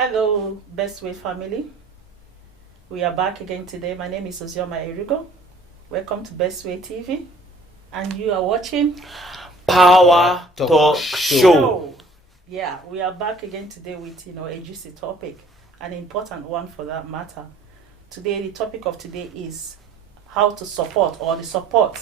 Hello, Best Way family. We are back again today. My name is Ozioma Erigo. Welcome to Best Way TV. And you are watching Power Talk Show. Yeah, we are back again today with a juicy topic, an important one for that matter. Today, the topic of today is how to support or the support.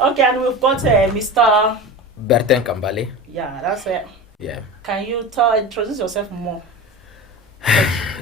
Okay, and we've got Mr. Bertin Kambale. Yeah, that's it. Yeah. Can you introduce yourself more?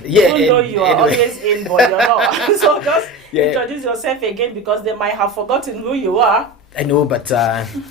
Yeah. Even though you are anyway. always in, but you're not. So just Yeah. introduce yourself again because they might have forgotten who you are. I know, but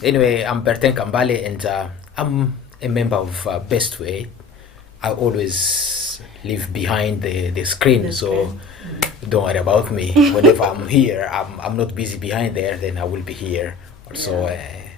anyway, I'm Bertin Kambale and I'm a member of Best Way. I always live behind the screen, so don't worry about me. Whenever I'm here, I'm not busy behind there, then I will be here. Also,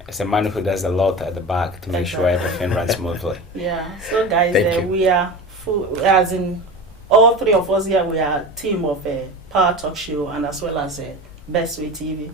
as a man who does a lot at the back to make sure everything runs smoothly. Yeah. So guys, Thank you. we are full, as in all three of us here. We are a team of a Power Talk Show and as well as Best Way TV.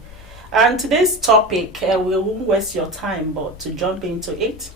And today's topic, we won't waste your time, but to jump into it,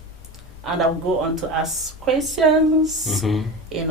and I'll go on to ask questions.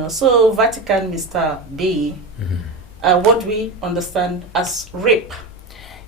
So Vatican, Mr. B, what do we understand as rape?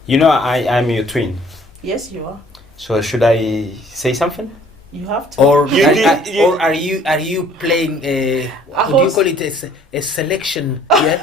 You know, I'm your twin. Yes, you are. So should I say something? You have to. or You are you playing what do you call it, a selection? Yeah.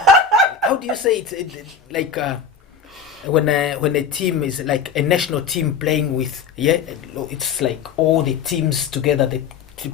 How do you say it? Like when a team is like a national team playing with, it's like all the teams together, the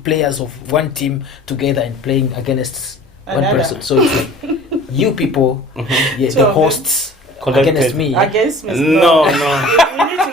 players of one team together and playing against one person. So it's like you people, the hosts against me. Against me. No. We need to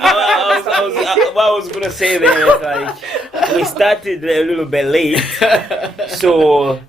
What I was gonna say there is like we started a little bit late, so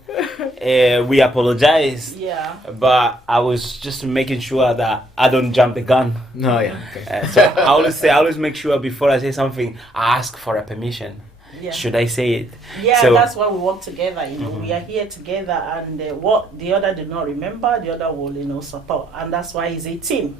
we apologize. Yeah. But I was just making sure that I don't jump the gun. No, yeah. Okay. So I always make sure before I say something, I ask for a permission. Yeah. Should I say it? Yeah, So- that's why we work together. We are here together, and what the other did not remember, the other will, support, and that's why it's a team.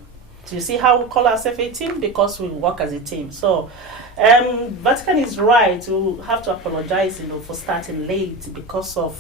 Do you see how we call ourselves a team? Because we work as a team. So, Vatican is right. We have to apologize, for starting late because of,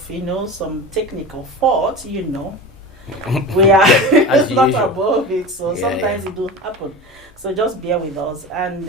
some technical fault. We are As not usual. above it, so Yeah, sometimes it do happen. So just bear with us, and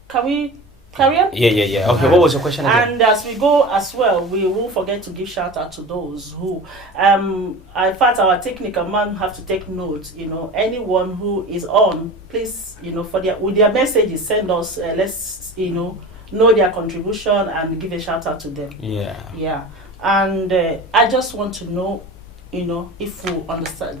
can we carry on? Yeah. Okay, what was your question again? And as we go as well, we won't forget to give shout out to those who, in fact, our technical man have to take note. Anyone who is on, please, with their messages, send us. Let's, know their contribution and give a shout out to them. Yeah. Yeah, and I just want to know, if we understand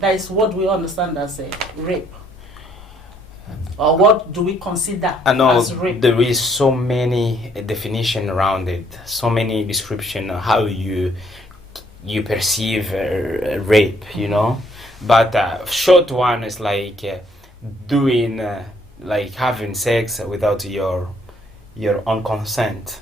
that is what we understand as a rape. Or what do we consider I know as rape? there is so many definition around it, so many description of how you perceive rape, But short one is like doing, like having sex without your own consent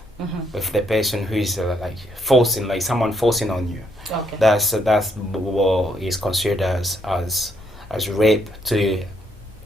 with the person who is like forcing, like someone forcing on you. Okay. That's what is considered as rape to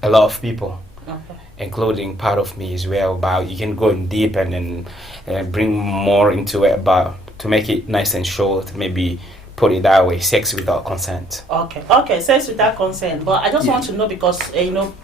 a lot of people. Okay. Including part of me as well, but you can go in deep and then bring more into it, but to make it nice and short, maybe put it that way, sex without consent. Okay, sex without consent. But I just want to know because,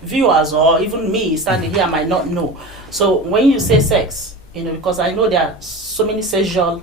viewers or even me standing here might not know. So when you say sex, because I know there are so many sexual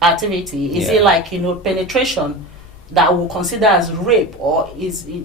activity, is it like, penetration that will consider as rape, or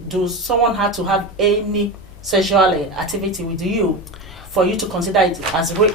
does someone have to have any sexual activity with you for you to consider it as rape?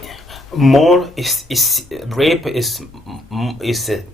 More is rape is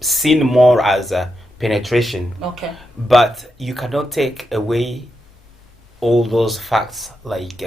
seen more as penetration. Okay. But you cannot take away all those facts like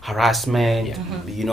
harassment,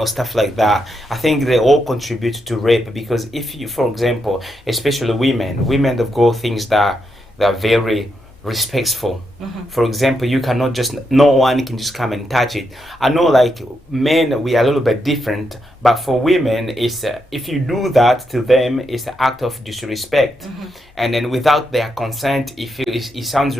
stuff like that. I think they all contribute to rape, because if you, for example, especially women have got things that are very respectful. For example, you cannot just, no one can just come and touch it. I know, like, men, we are a little bit different, but for women, it's if you do that to them, it's an act of disrespect, and then without their consent, it sounds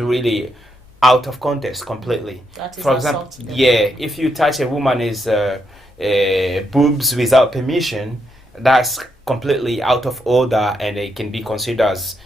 really out of context completely. That is for example, assault. if you touch a woman's boobs without permission, that's completely out of order, and it can be considered as,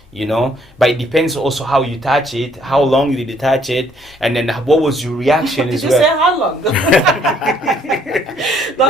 but it depends also how you touch it, how long did you touch it, and then what was your reaction as well. Did you say how long? Does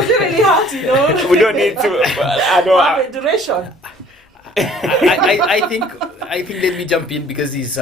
it really hurt, We don't need to, I don't have a duration. I think let me jump in, because he's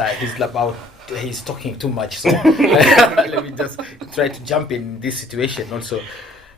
talking too much, so let me just try to jump in this situation also.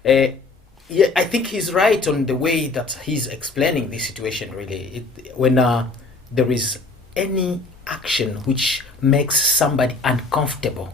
I think he's right on the way that he's explaining this situation. Really, when there is any action which makes somebody uncomfortable,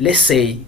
let's say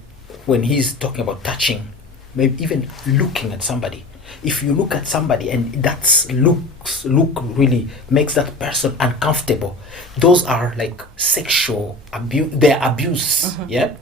when he's talking about touching, maybe even looking at somebody. If you look at somebody and that look really makes that person uncomfortable, those are like sexual abuse. They're abuse, yeah.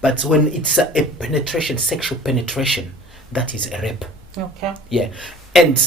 But when it's a penetration, sexual penetration, that is a rape. Okay. Yeah, and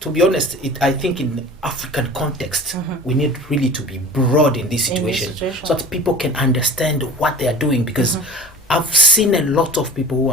to be honest, I think in African context, we need really to be broad in this situation, so that people can understand what they are doing. Because I've seen a lot of people who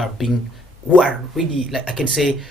are really, like I can say,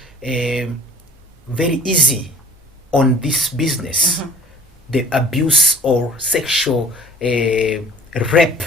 very easy on this business, the abuse or sexual rape.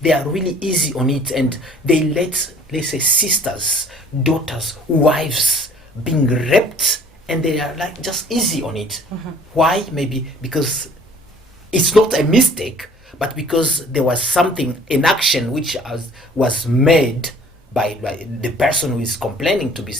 They are really easy on it, and they let's say, sisters, daughters, wives being raped, and they are like just easy on it. Why? Maybe because it's not a mistake, but because there was something in action which was made by the person who is complaining to be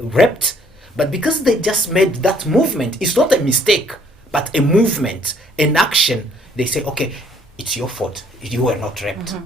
raped. But because they just made that movement, it's not a mistake, but a movement, an action. They say, okay, it's your fault, you were not raped.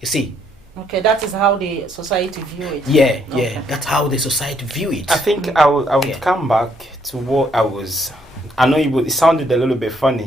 You see? Okay, that is how the society view it. Yeah, that's how the society view it. I think I would come back to what I know it sounded a little bit funny,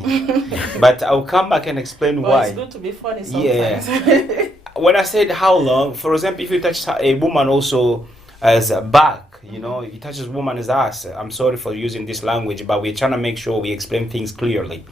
but I'll come back and explain why. It's good to be funny sometimes. Yeah. When I said how long, for example, if you touch a woman also as a back, he touches woman's ass. I'm sorry for using this language, but we're trying to make sure we explain things clearly.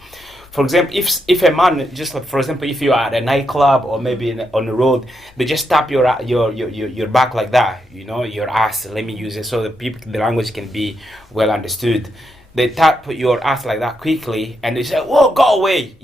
For example, if a man, just like, for example, if you are at a nightclub or maybe on the road, they just tap your back like that, your ass. Let me use it so that the language can be well understood. They tap your ass like that quickly, and they say, "Whoa, go away!"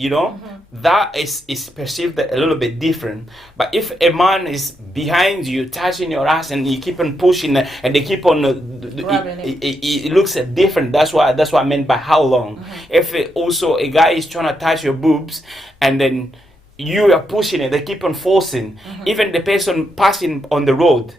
That is perceived a little bit different. But if a man is behind you, touching your ass, and you keep on pushing, and they keep on, it looks different. That's what I meant by how long. If also a guy is trying to touch your boobs, and then you are pushing it, they keep on forcing. Even the person passing on the road,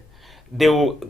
they will,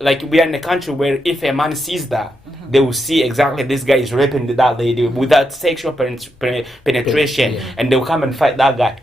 like, we are in a country where if a man sees that, they will see exactly this guy is raping that lady without sexual penetration, and they will come and fight that guy.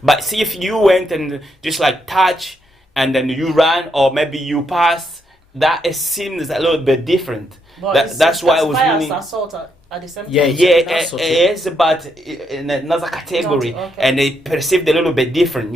But see, if you went and just like touch and then you ran, or maybe you pass, that seems a little bit different. That's why I was meaning. Assault at the same time. Yes, but in another category, and they perceived a little bit different,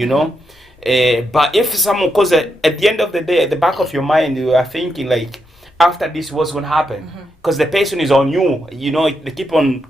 but if someone, because at the end of the day, at the back of your mind, you are thinking like, after this, what's going to happen? Because the person is on you, they keep on,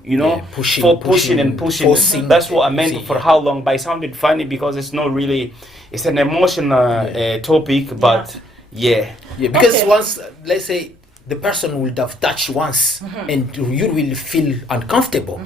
pushing. Forcing. That's what I meant for how long. But it sounded funny because it's not really, it's an emotional topic, but because once, let's say, the person would have touched once, and you will feel uncomfortable,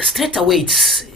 straight away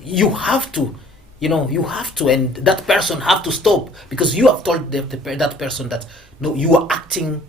you have to, and that person have to stop, because you have told that person that, no, you are acting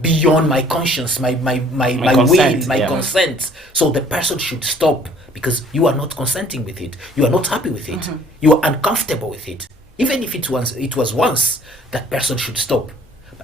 beyond my conscience, my consent, will, my consent. So the person should stop, because you are not consenting with it. You are not happy with it. You are uncomfortable with it. Even if it was once, that person should stop.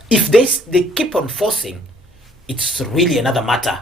If they keep on forcing, it's really another matter.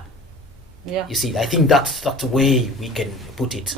Yeah. You see, I think that's the way we can put it.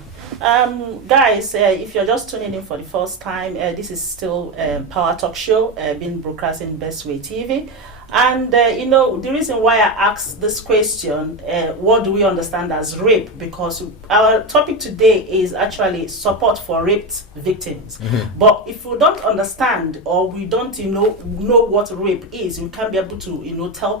Guys, if you're just tuning in for the first time, this is still Power Talk Show being broadcast in Best Way TV. And, the reason why I asked this question, what do we understand as rape? Because our topic today is actually support for raped victims. But if we don't understand or we don't, know what rape is, we can't be able to, tell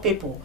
people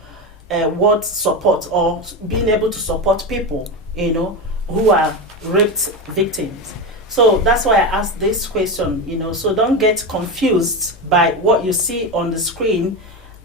what support or being able to support people, who are raped victims. So that's why I asked this question, so don't get confused by what you see on the screen,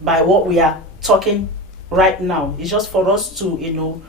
by what we are talking right now. It's just for us to,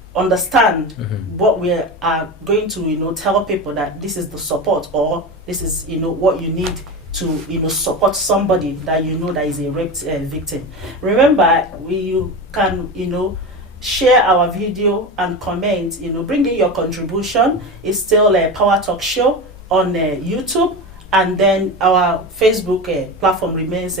understand what we are going to, tell people that this is the support or this is, what you need to, support somebody that that is a raped victim. Remember, you can, share our video and comment, bring in your contribution. It's still a Power Talk Show on YouTube, and then our Facebook platform remains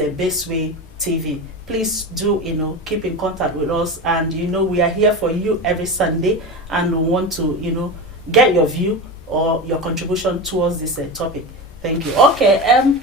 Best Way TV. Please do, keep in contact with us, and we are here for you every Sunday, and we want to, get your view or your contribution towards this topic. Thank you. Okay,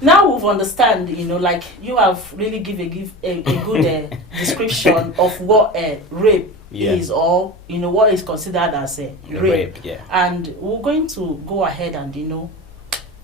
now we've understand, like you have really give a good description of what rape is, or what is considered as a rape. And we're going to go ahead and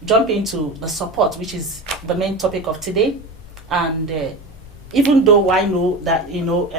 jump into the support, which is the main topic of today. And even though I know that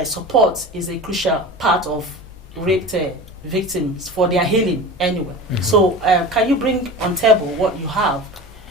support is a crucial part of raped victims for their healing anyway. So can you bring on table what you have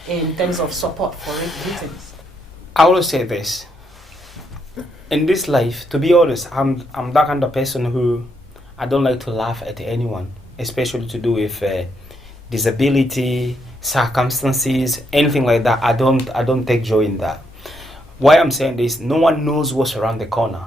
in terms of support for rape victims? I will say this. In this life, to be honest, I'm that kind of person who I don't like to laugh at anyone, especially to do with disability, circumstances, anything like that. I don't take joy in that. Why I'm saying this, no one knows what's around the corner.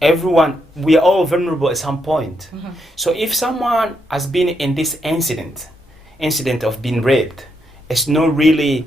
Everyone, we are all vulnerable at some point. So if someone has been in this incident of being raped, it's not really,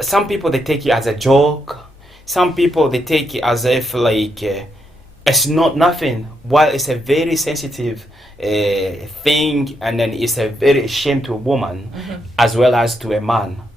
some people they take it as a joke, some people they take it as if like it's not nothing, while it's a very sensitive thing, and then it's a very shame to a woman as well as to a man.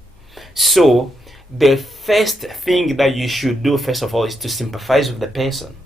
So the first thing that you should do, first of all, is to sympathize with the person.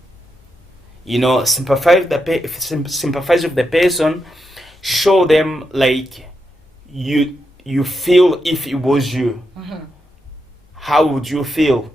Sympathize with the person, show them like you feel if it was you. How would you feel?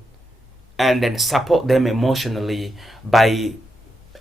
And then support them emotionally by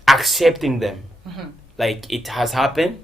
accepting them. Like, it has happened.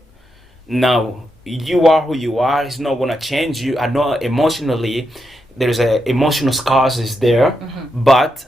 Now, you are who you are. It's not going to change you. I know emotionally, there's emotional scars is there. But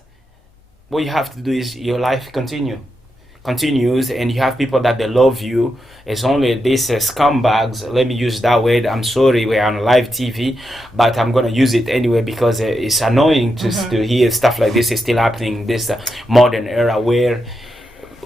what you have to do is your life continues, and you have people that they love you. It's only these scumbags, let me use that word, I'm sorry, we're on live TV, but I'm gonna use it anyway because it's annoying to hear stuff like this is still happening in this modern era where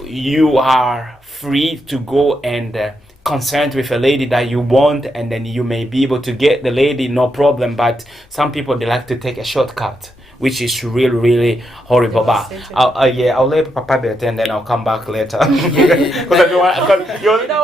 you are free to go and consent with a lady that you want, and then you may be able to get the lady, no problem. But some people, they like to take a shortcut, which is really, really horrible. But I'll let Papa bet, and then I'll come back later. Because he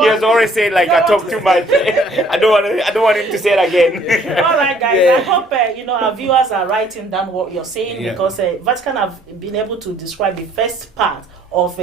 has already said like I talk too much. I don't want him to say it again. All right, guys. I hope our viewers are writing down what you're saying, because Vatican have been able to describe the first part of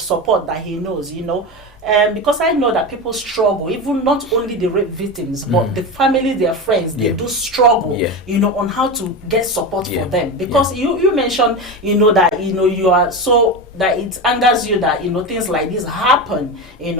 support that he knows. Because I know that people struggle, even not only the rape victims, but the family, their friends, they do struggle, on how to get support for them. Because you mentioned, that, you are so, that it angers you that, things like this happen,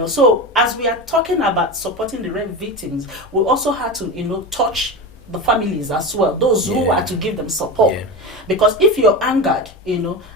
So as we are talking about supporting the rape victims, we also have to, touch the families as well, those who are to give them support. Because if you're angered,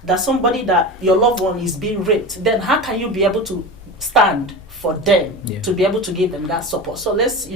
that somebody, that your loved one is being raped, then how can you be able to stand for them to be able to give them that support? So let's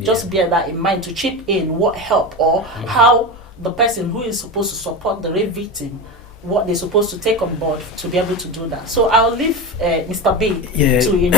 just bear that in mind to chip in what help or how the person who is supposed to support the rape victim, what they're supposed to take on board to be able to do that. So I'll leave Mr. B to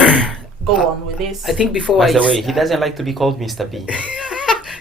go on with this. I think before by the way, he doesn't like to be called Mr. B.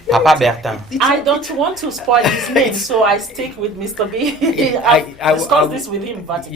Papa Bertin. I don't want to spoil his name, so I stick with Mr. B. I discussed this with him, but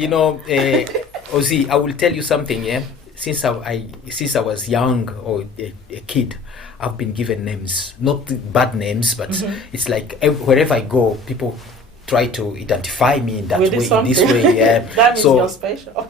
Ozzy, I will tell you something. Yeah, since I was young or a kid, I've been given names, not bad names, but it's like wherever I go, people try to identify me in that way, in this way. Yeah, that means you're special.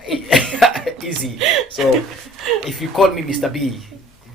Easy. So if you call me Mr. B,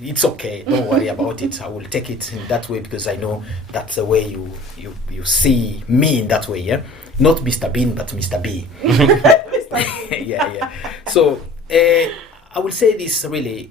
it's okay. Don't worry about it. I will take it in that way because I know that's the way you see me in that way. Yeah, not Mr. Bean, but Mr. B. Mr. B. Yeah. So I will say this really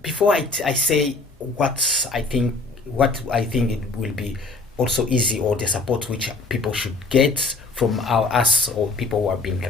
before I say what I think it will be also easy, or the support which people should get from us, or people who have been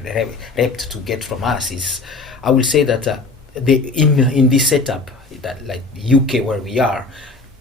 raped to get from us, is I will say that in this setup, that like UK where we are,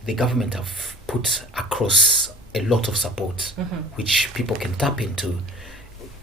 the government have put across a lot of support which people can tap into.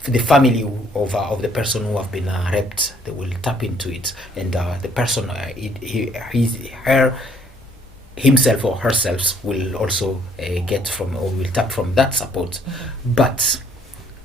The family of the person who have been raped, they will tap into it, and the person himself or herself will also get from, or will tap from that support. But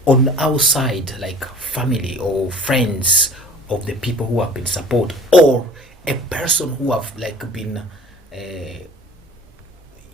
on our side, like family or friends of the people who have been support, or a person who have like been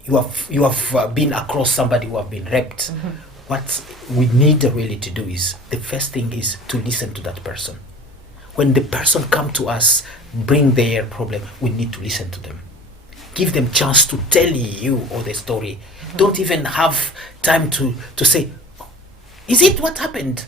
you have been across somebody who have been raped, what we need really to do is, the first thing is to listen to that person. When the person come to us, bring their problem, we need to listen to them. Give them chance to tell you all the story. Don't even have time to say, is it what happened?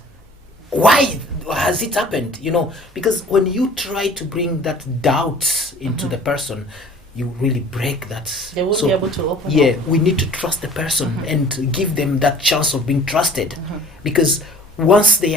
Why has it happened? You know, because when you try to bring that doubt into the person, you really break that. They won't be able to open up. Yeah, we need to trust the person and give them that chance of being trusted. Because once they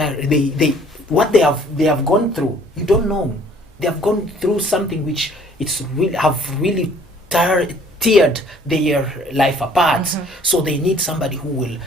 what they have gone through, you don't know. They have gone through something which it's really teared their life apart. So they need somebody who will.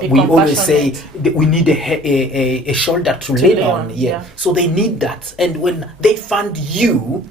We always say we need a shoulder to lean on. Yeah. So they need that, and when they find you,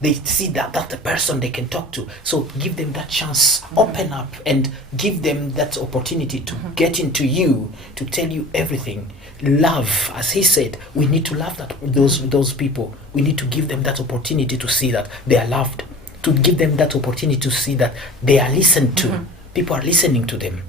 they see that's the person they can talk to. So give them that chance, open up, and give them that opportunity to get into you, to tell you everything. Love, as he said, we need to love those people. We need to give them that opportunity to see that they are loved, to give them that opportunity to see that they are listened to. People are listening to them.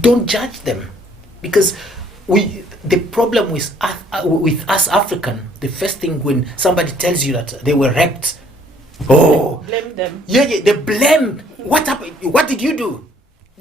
Don't judge them, because the problem with us African, the first thing when somebody tells you that they were raped, blame them. Yeah, they blame. What happened? What did you do?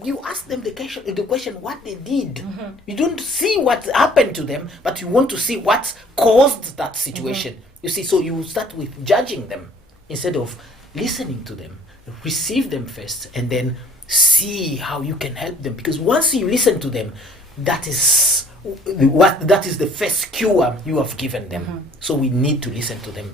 You ask them the question what they did. You don't see what happened to them, but you want to see what caused that situation. You see, so you start with judging them instead of listening to them. Receive them first, and then see how you can help them. Because once you listen to them, that is the first cure you have given them. So we need to listen to them.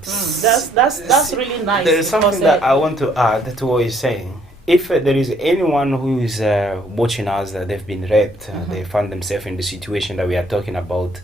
That's really nice. There is something that I want to add to what you're saying. If there is anyone who is watching us that they've been raped, they found themselves in the situation that we are talking about,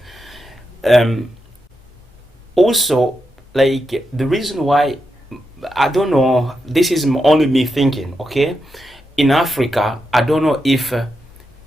also, like, the reason why, I don't know, this is only me thinking, okay? In Africa, I don't know if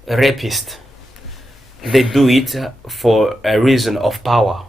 rapists, they do it for a reason of power,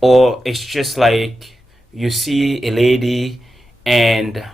or it's just like you see a lady and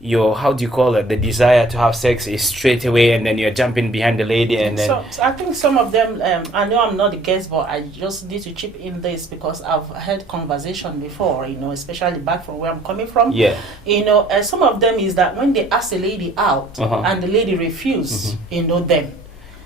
your, how do you call it, the desire to have sex is straight away, and then you're jumping behind the lady, and then so I think some of them, I know I'm not the guest, but I just need to chip in this because I've had conversation before, you know, especially back from where I'm coming from. Yeah. You know, some of them is that when they ask a lady out and the lady refuse, you know, them,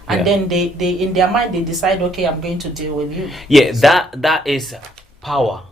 and then they in their mind they decide, okay, I'm going to deal with you. Yeah, so that is power.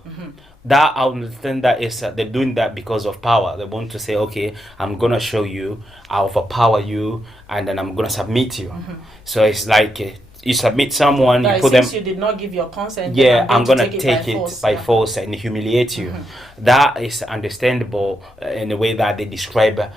That I understand that is they're doing that because of power. They want to say, okay, I'm gonna show you, I'll overpower you, and then I'm gonna submit you. So it's like you submit someone, you put them. Since you did not give your consent, yeah, I'm gonna take it by force and humiliate you. That is understandable in the way that they describe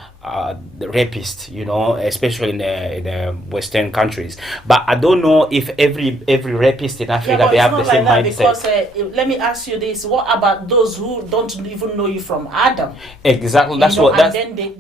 the rapist, you know, especially in the Western countries. But I don't know if every rapist in Africa they have the same mindset. Because let me ask you this: what about those who don't even know you from Adam? Exactly, that's you know, what. That's, and then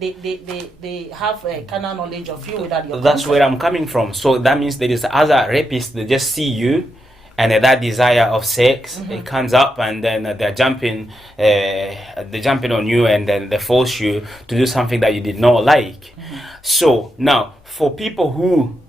they have a carnal knowledge of you without your. That's consent. where I'm coming from. So that means there is other rapists. They just see you, and that desire of sex, it comes up, and then they're jumping on you, and then they force you to do something that you did not like. So now, for people who,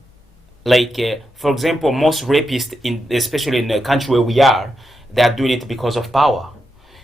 like, for example, most rapists, especially in the country where we are, they are doing it because of power.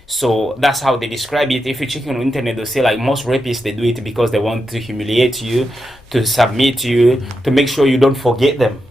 So that's how they describe it. If you check on the internet, they'll say like most rapists, they do it because they want to humiliate you, to submit you, to make sure you don't forget them.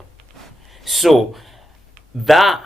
So that,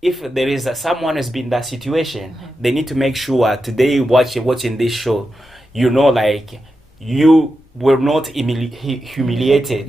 if there is someone has been in that situation, they need to make sure today watching this show, like you were not humiliated.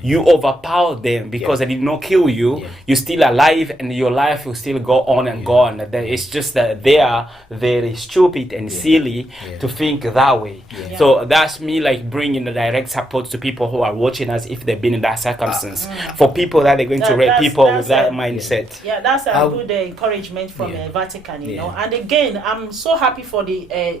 You overpowered them because they did not kill you. You're still alive, and your life will still go on and go on. It's just that they are very stupid and silly to think that way. So that's me, like, bringing the direct support to people who are watching us if they've been in that circumstance. For people that they're going to rape people with that mindset. Yeah, that's a good encouragement from Vatican, you know. And again, I'm so happy for the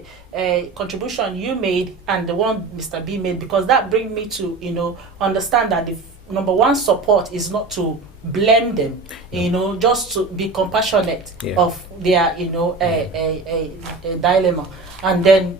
contribution you made and the one Mr. B made, because that brings me to understand that the number one support is not to blame them, just to be compassionate of their dilemma. And then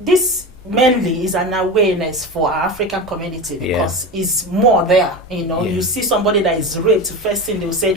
this mainly is an awareness for our African community, because it's more there. You see somebody that is raped, first thing they'll say,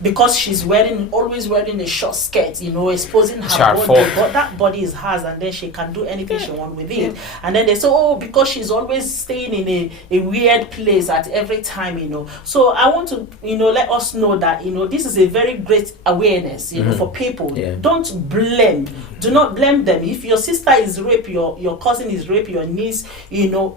because she's always wearing a short skirt, exposing her body, but that body is hers, and then she can do anything she wants with it. And then they say, because she's always staying in a weird place at every time, So I want to, let us know that, this is a very great awareness, for people. Don't blame. Do not blame them. If your sister is raped, your cousin is raped, your niece,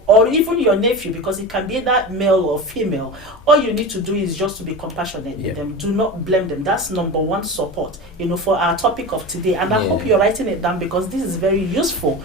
or even your nephew, because it can be that male or female, all you need to do is just to be compassionate with them. Do not blame them. That's number one support, for our topic of today. And I hope you're writing it down, because this is very useful.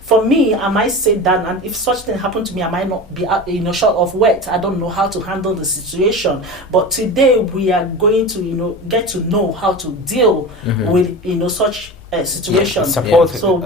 For me, I might sit down, and if such thing happened to me, I might not be, short of words. I don't know how to handle the situation. But today we are going to, get to know how to deal with, such situation. Support. So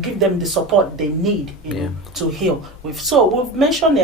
give them the support they need, to heal with. So we've mentioned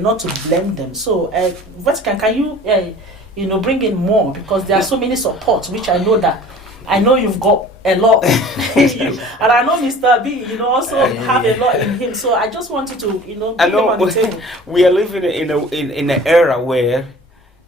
not to blame them. So Vatican, can you bring in more, because there are so many supports, which I know you've got a lot in you, and I know Mr. B, also have a lot in him. So I just wanted to, bring them on the table. We are living in an era where,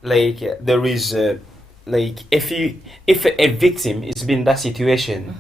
like, there is like, if a victim is in that situation,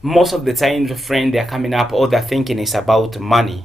most of the time the friend they're coming up, all they're thinking is about money,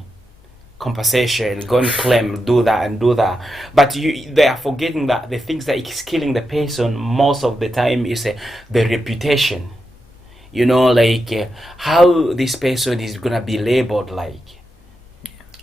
compensation, go and claim, do that and do that. But they are forgetting that the things that is killing the person most of the time is the reputation. Like how this person is gonna be labeled like.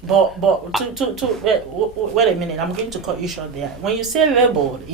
But wait a minute, I'm going to cut you short there. When you say labeled,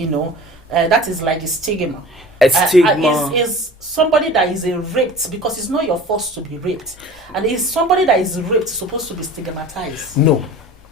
that is like a stigma. A stigma is somebody that is raped, because it's not your fault to be raped, and is somebody that is raped supposed to be stigmatized? No,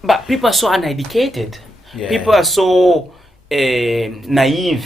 but people are so uneducated. People are so naive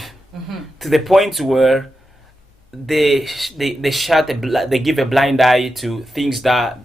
to the point where they give a blind eye to things that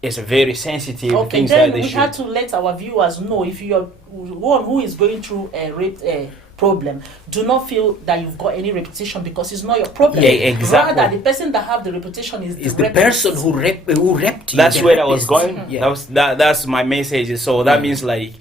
is very sensitive. Okay, things then that they we should. have to let our viewers know, if you're one who is going through a rape problem, do not feel that you've got any reputation, because it's not your problem. Yeah, exactly. Rather, the person that have the reputation is the person who raped you. That's where I was going. Yeah. That's my message. So that means, like,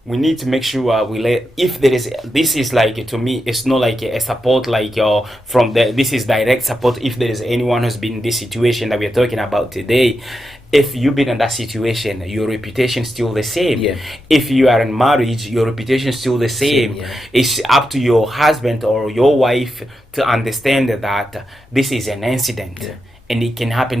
we need to make sure we let, if there is, this is like, to me, it's not like a support, like this is direct support. If there is anyone who's been in this situation that we're talking about today, if you've been in that situation, your reputation is still the same. If you are in marriage, your reputation is still the same. It's up to your husband or your wife to understand that this is an incident. And it can happen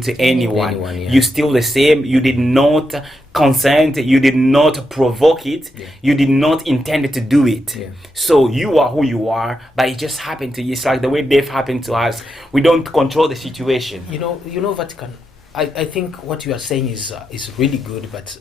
to anyone. You're still the same. You did not consent. You did not provoke it. You did not intend to do it. So you are who you are, but it just happened to you. It's like the way death happened to us. We don't control the situation. Vatican, I think what you are saying is really good, but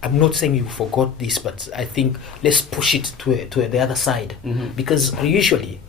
I'm not saying you forgot this, but I think let's push it to the other side, because usually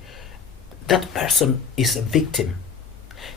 that person is a victim.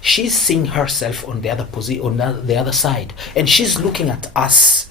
She's seeing herself on the other on the other side, and she's looking at us,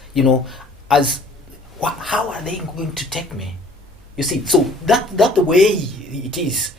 as how are they going to take me? You see, so that the way it is,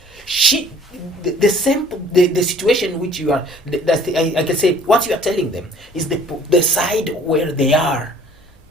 the same the situation which you are. I can say what you are telling them is the side where they are,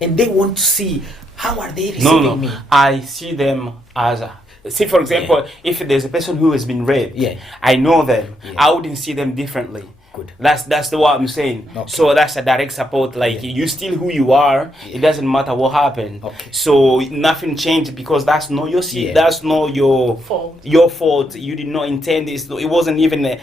and they want to see how are they receiving me. I see them as see, for example, if there's a person who has been raped, I know them. I wouldn't see them differently. Good. That's what I'm saying. Okay. So that's a direct support. Like you still who you are. It doesn't matter what happened. Okay. So nothing changed because that's not your that's not your fault. Your fault. You did not intend this. It wasn't even a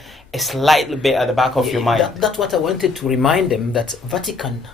slightly bit at the back of your mind. That's what I wanted to remind them, that Vatican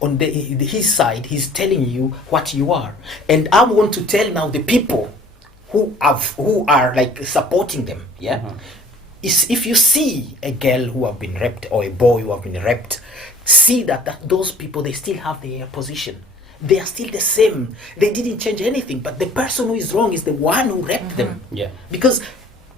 on his side, he's telling you what you are, and I want to tell now the people who are like supporting them. Is if you see a girl who have been raped or a boy who have been raped, see that those people, they still have their position. They are still the same. They didn't change anything. But the person who is wrong is the one who raped them. Because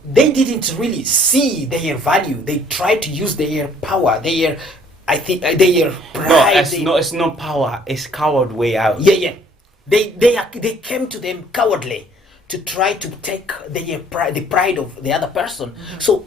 they didn't really see their value. They tried to use their power, their pride. No, it's not power. It's coward way out. They came to them cowardly to try to take the pride of the other person. So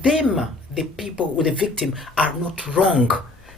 the people with the victim are not wrong.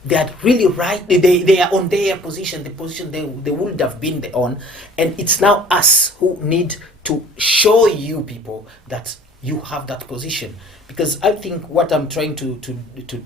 They are really right. They are on their position, the position they would have been on. And it's now us who need to show you people that you have that position. Because I think what I'm trying to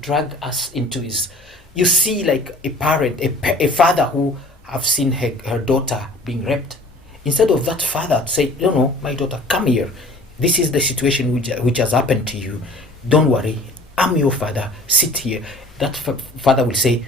drag us into is, you see like a parent, a father who have seen her daughter being raped. Instead of that father say, no, my daughter, come here. This is the situation which has happened to you. Don't worry, I'm your father. Sit here. That father will say,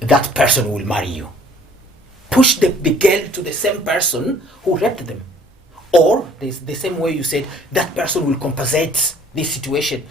that person will marry you. Push the girl to the same person who raped them. Or the same way you said, that person will compensate this situation.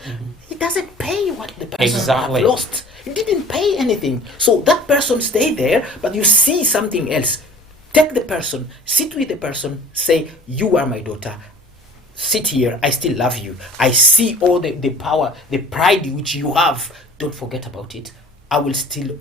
It doesn't pay what the person have lost. It didn't pay anything. So that person stay there, but you see something else. Take the person, sit with the person, say, you are my daughter. Sit here, I still love you. I see all the power, the pride which you have. Don't forget about it. I will still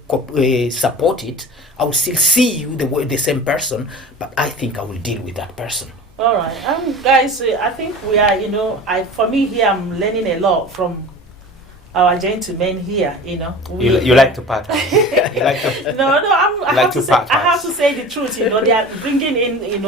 support it. I will still see you the same person, but I think I will deal with that person. All right, guys, I think we are, for me here, I'm learning a lot from our gentlemen here, You like to part. You like to. I have to say the truth. They are bringing in,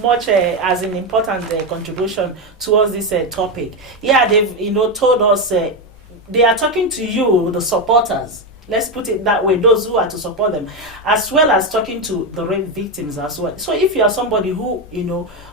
much as an important contribution towards this topic. Yeah, they've told us they are talking to you, the supporters. Let's put it that way, those who are to support them, as well as talking to the rape victims as well. So if you are somebody who,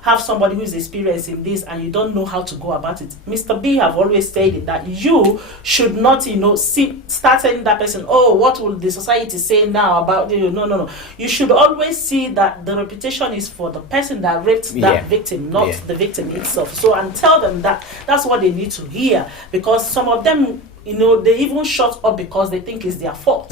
have somebody who is experiencing this and you don't know how to go about it, Mr. B have always stated that you should not, start telling that person, oh, what will the society say now about you? No. You should always see that the reputation is for the person that raped that victim, not the victim itself. So, and tell them that that's what they need to hear, because some of them, they even shut up because they think it's their fault.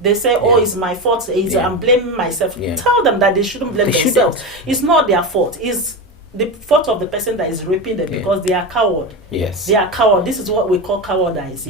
They say, oh, it's my fault. I'm blaming myself. Tell them that they shouldn't blame themselves. It's not their fault. It's the fault of the person that is raping them, because they are coward. Yes. They are coward. This is what we call cowardice.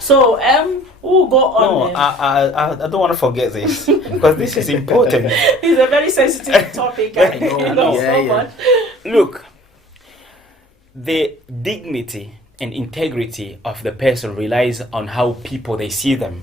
So, we'll go on. No, I don't want to forget this, because this is important. It's a very sensitive topic. I know so much. Look, the dignity and integrity of the person relies on how people they see them.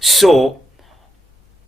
So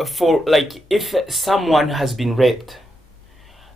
for if someone has been raped,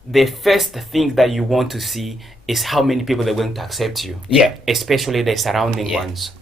the first thing that you want to see is how many people they're going to accept you, especially the surrounding ones.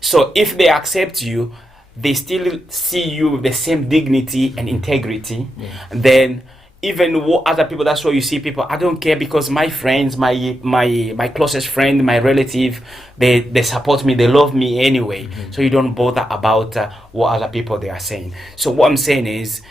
So if they accept you, they still see you with the same dignity and integrity, then even what other people, that's why you see people, I don't care, because my friends, my closest friend, my relative, they support me, they love me anyway. So you don't bother about what other people they are saying. So what I'm saying is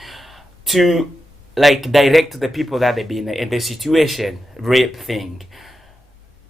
to direct the people that they've been in the situation, rape thing.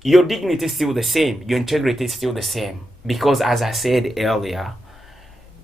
Your dignity is still the same, your integrity is still the same, because as I said earlier,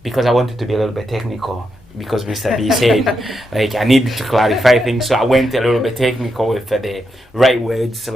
because I wanted to be a little bit technical, because Mr. B said I needed to clarify things, so I went a little bit technical with the right words,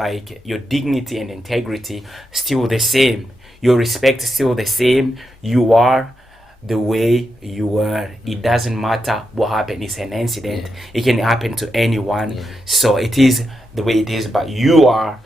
your dignity and integrity still the same, your respect is still the same, you are the way you were. It doesn't matter what happened. It's an incident. It can happen to anyone. So it is the way it is, but you are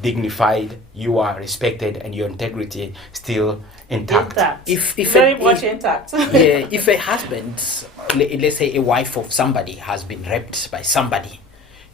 dignified, you are respected, and your integrity still intact. If very much intact. Yeah, if a husband, let's say a wife of somebody has been raped by somebody,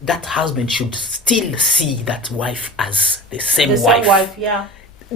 that husband should still see that wife as the same wife. Yeah.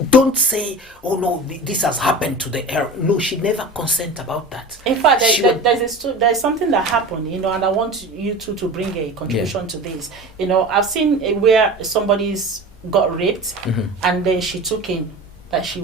Don't say, oh no, this has happened to the heir. No, she never consent about that. In fact, there's something that happened, and I want you two to bring a contribution to this. I've seen where somebody's got raped, and then she took in that she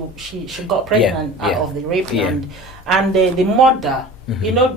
got pregnant out of the rape, and the mother,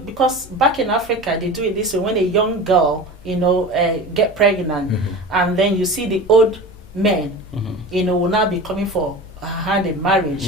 because back in Africa they do it this way: when a young girl, get pregnant, and then you see the old men, will now be coming for her hand in marriage,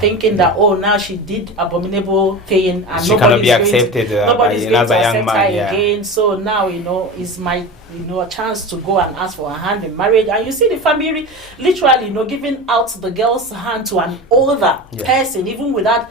thinking that now she did abominable thing and she cannot be accepted nobody's going to accept her man, again. So now is my a chance to go and ask for her hand in marriage, and you see the family literally giving out the girl's hand to an older person, even without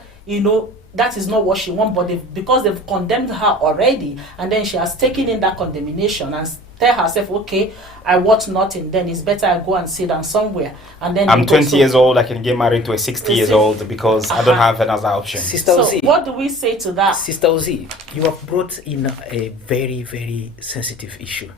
that is not what she wants, but because they've condemned her already, and then she has taken in that condemnation and tell herself, okay, I want nothing, then it's better I go and sit down somewhere. And then I'm 20 years old, I can get married to a 60 years old because I don't have another option. Sister so Ozi, what do we say to that? Sister Ozi, you have brought in a very, very sensitive issue,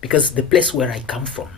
because the place where I come from,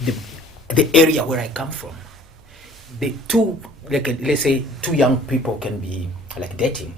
the area where I come from, the two, let's say two young people can be dating,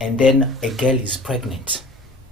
and then a girl is pregnant.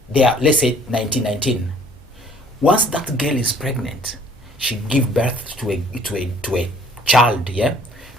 They are, let's say, 19. Once that girl is pregnant, she give birth to a child,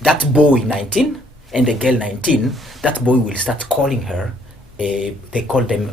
that boy 19 and the girl 19, that boy will start calling her, they call them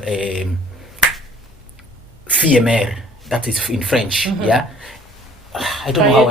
fille mère, that is in French, I don't know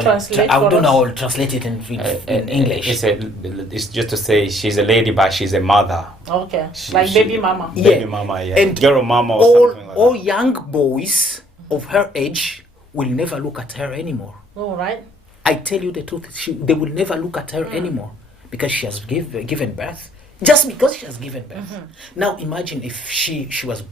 how I'll translate it in English. It's just to say she's a lady, but she's a mother. Okay, baby mama. Baby mama, and girl mama or something like that. All young boys of her age will never look at her anymore. All right. I tell you the truth, they will never look at her anymore, because she has given birth. Just because she has given birth. Now imagine if she was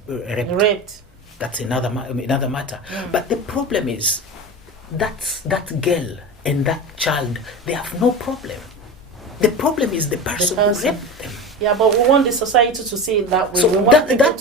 raped. That's another matter. But the problem is, that girl and that child, they have no problem. The problem is the person who raped them. Yeah, but we want the society to see it that way. So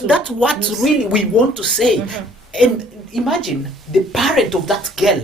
that's what really we want to say. And imagine the parent of that girl,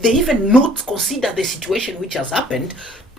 they even not consider the situation which has happened,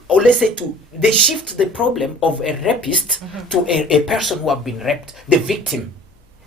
or let's say they shift the problem of a rapist to a person who have been raped, the victim.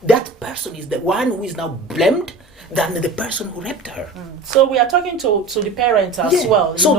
That person is the one who is now blamed than the person who raped her. So we are talking to the parents as well. So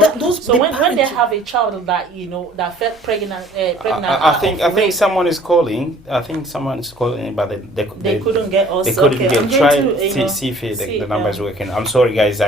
when they have a child that that felt pregnant, I think someone is calling. I think someone is calling, but they couldn't get us. They couldn't get. Try to see if the number is working. I'm sorry, guys.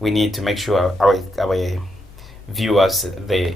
We need to make sure our viewers they're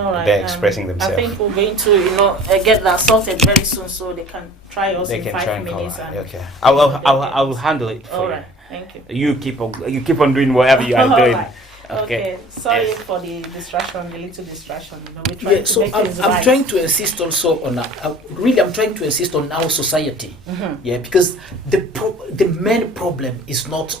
expressing themselves. I think we're going to get that sorted very soon, so they can try us in 5 minutes. Okay, I will handle it for you. Thank you. You keep on doing whatever you are doing. Right. Okay. Sorry for the distraction, the little distraction. We're trying to make things I'm right. trying to insist also on I'm trying to insist on our society. Because the main problem is not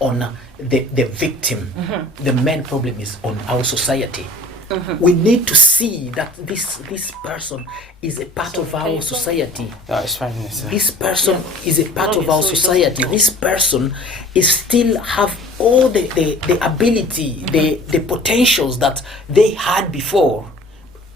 on the victim. The main problem is on our society. We need to see that this person is a part of our society. No, it's fine. This person is a part of our society. This person is still have all the ability, the potentials that they had before,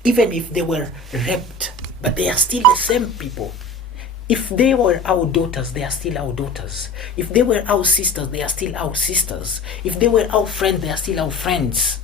even if they were raped, but they are still the same people. If they were our daughters, they are still our daughters. If they were our sisters, they are still our sisters. If they were our friends, they are still our friends.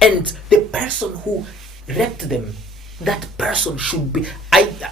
And the person who raped them, that person should be,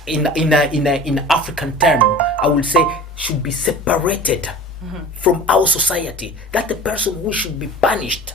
in African term, I would say, should be separated from our society. That the person who should be punished.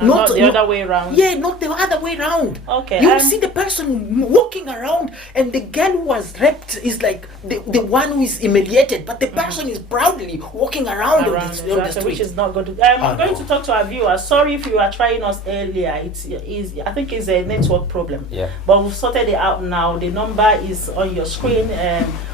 Not the other way around. Yeah, not the other way around. Okay. You see the person walking around, and the girl who was raped is like the one who is humiliated, but the person is proudly walking around on the street. Which is not good. I'm going to talk to our viewers. Sorry if you are trying us earlier. I think it's a network problem. Yeah. But we've sorted it out now. The number is on your screen.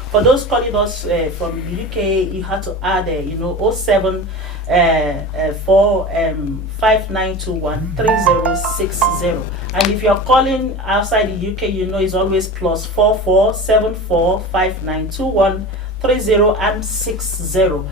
For those calling us from the UK, you have to add, 07 4 5921 3060. And if you're calling outside the UK, it's always plus 44745921 3060.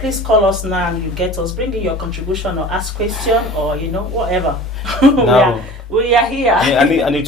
Please call us now and you get us. Bring in your contribution or ask question or whatever. No. we are here. I need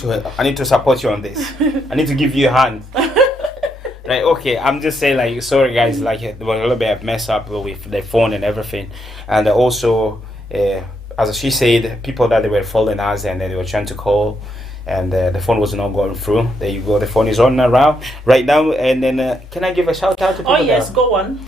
to support you on this. I need to give you a hand. Right, okay, I'm just saying, like, sorry guys, like, there was a little bit of mess up with the phone and everything. And also, as she said, people that they were following us and they were trying to call, and the phone was not going through. There you go, the phone is on around right now. And then, can I give a shout out to people? Oh, yes, go on.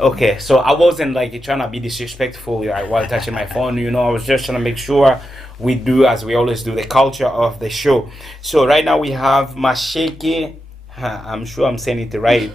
Okay, so I wasn't, like, trying to be disrespectful while touching my phone, I was just trying to make sure we do, as we always do, the culture of the show. So right now we have Masheke, I'm sure I'm saying it right.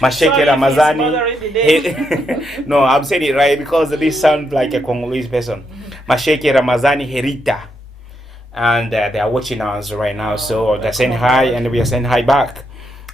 Masheke Ramazani. No, I'm saying it right because this sounds like a Congolese person. Masheke Ramazani Herita. And they are watching us right now. So they're saying hi and we are saying hi back.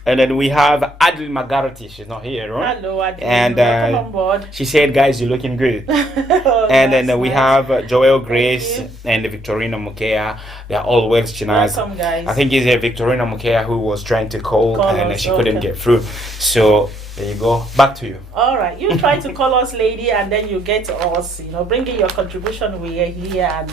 And then we have Adil Magarati. She's not here, right? Hello, Adil. And welcome on board. She said, guys, you're looking good. And then we have Joel Grace and Victorina Mukea. They're all watching us. Welcome, guys. I think it's Victorina Mukea who was trying to call and us, she couldn't get through. So there you go. Back to you. All right. You try to call us, lady, and then you get us. Bring in your contribution. We are here, and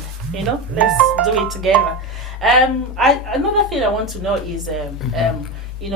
let's do it together. Another thing I want to know is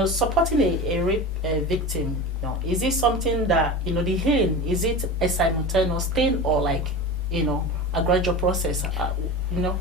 supporting a rape victim. Is it something that the healing, is it a simultaneous thing or like a gradual process? No,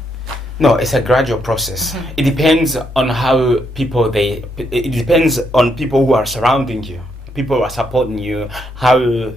it's a gradual process. It depends on how people it depends on people who are surrounding you, people who are supporting you, how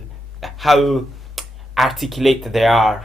articulate they are,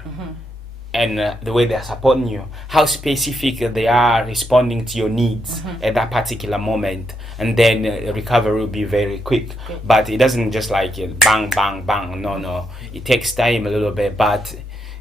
and the way they are supporting you, how specific they are responding to your needs at that particular moment, and then recovery will be very quick. Okay. But it doesn't just like bang bang bang. No, it takes time a little bit, but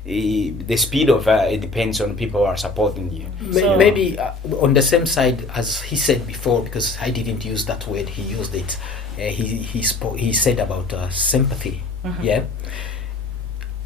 the speed of it depends on people who are supporting you. So maybe on the same side as he said before, because I didn't use that word, he used it. He said about sympathy. Yeah.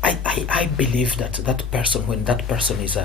I believe that person, when that person is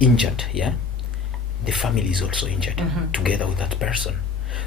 injured, yeah, the family is also injured together with that person.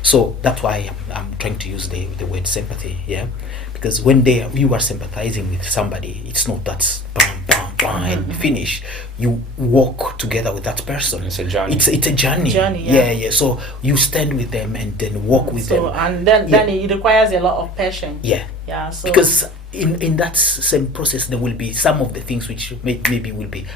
So that's why I'm trying to use the word sympathy, yeah, because when you are sympathizing with somebody, it's not that bam bam bam and finish. You walk together with that person. It's a journey. It's a journey. Yeah. So you stand with them and then walk with them. And then it requires a lot of patience. Yeah. So because in that same process there will be some of the things which maybe will be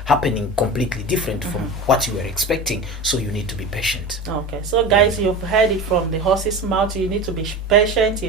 happening completely different from what you were expecting, so you need to be patient. Okay, so guys, you've heard it from the horse's mouth. You need to be patient,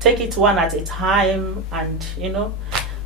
take it one at a time, and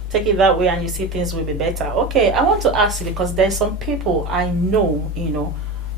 take it that way, and you see things will be better. Okay, I want to ask you, because there's some people I know,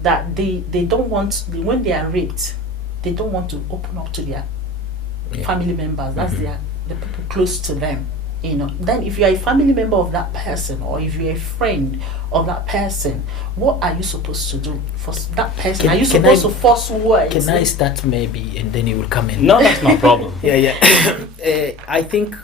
that they don't want, when they are raped, they don't want to open up to their family members. That's the people close to them. Then if you are a family member of that person, or if you're a friend of that person, what are you supposed to do for that person? Are you supposed to force words? Can I start maybe, and then you will come in? No, that's no problem. Yeah. I think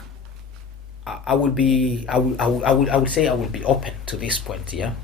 I would say I would be open to this point. Yeah.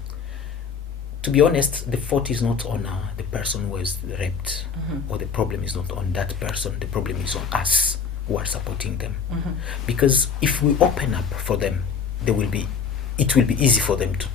To be honest, the fault is not on the person who was raped, or the problem is not on that person. The problem is on us who are supporting them. Because if we open up for them, it will be easy for them to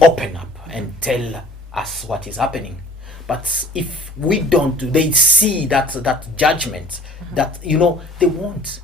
open up and tell us what is happening. But if we don't, they see that judgment, that they won't.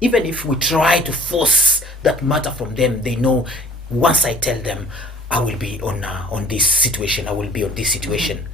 Even if we try to force that matter from them, they know once I tell them I will be on this situation, I will be on this situation.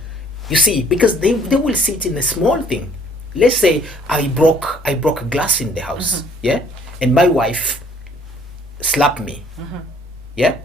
You see, because they will see it in a small thing. Let's say I broke a glass in the house, yeah, and my wife slapped me, yeah,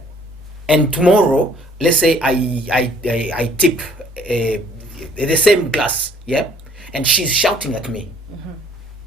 and tomorrow, let's say I tip the same glass, yeah, and she's shouting at me.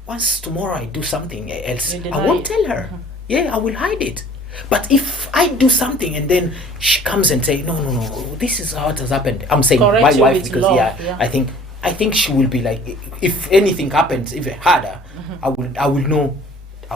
Once tomorrow I do something else, I won't tell her. Yeah, I will hide it. But if I do something and then she comes and say, no, this is how it has happened. I'm saying my wife, because I think I think she will be like, if anything happens even harder, I will know.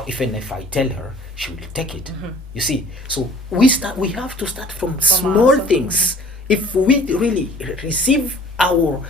Even if I tell her, she will take it. You see, so we have to start from small things. If we really receive our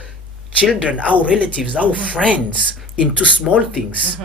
children, our relatives, our friends into small things,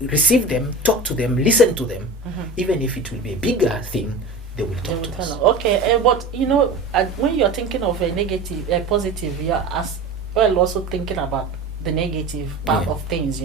receive them, talk to them, listen to them, even if it will be a bigger thing, they will talk to us. Okay, but when you're thinking of a negative, a positive, you're as well also thinking about the negative part of things.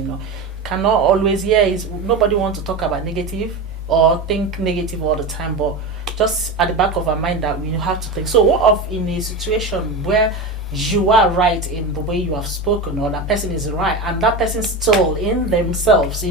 Cannot always. Nobody wants to talk about negative or think negative all the time, but just at the back of our mind that we have to think. So, what if in a situation where you are right in the way you have spoken, or that person is right, and that person still in themselves,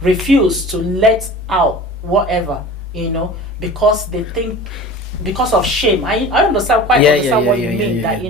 refuse to let out whatever, because they think, because of shame. I understand what you mean. That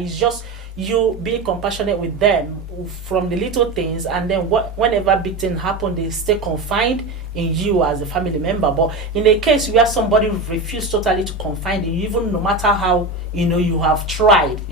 it's just you being compassionate with them from the little things, and then whenever big thing happen, they stay confined in you as a family member. But in a case where somebody refused totally to confine in you, even no matter how you have tried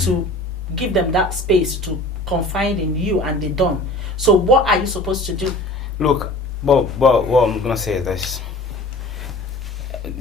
to give them that space to confine in you, and they don't. So what are you supposed to do? Look, well, I'm gonna say this.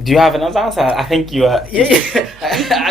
Do you have another answer? I think you are.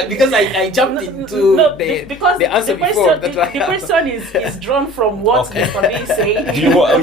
Because I jumped into the answer before. The question is drawn from what Mr. B is saying.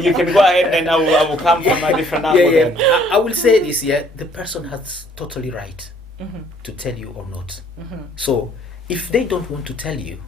You can go ahead, and I will come from a different angle. Then. I will say this. The person has totally right to tell you or not. So if they don't want to tell you,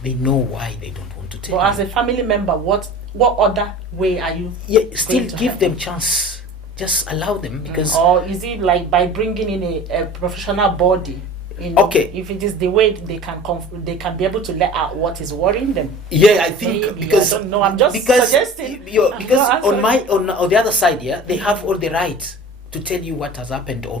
they know why they don't want to tell you. But as a family member, what other way are you? Still give them chance. Just allow them, because. Or is it like by bringing in a professional body? Okay. If it is the way they can be able to let out what is worrying them. Yeah, I think maybe, because. I don't know. I'm just suggesting. Because on the other side, they have all the right to tell you what has happened or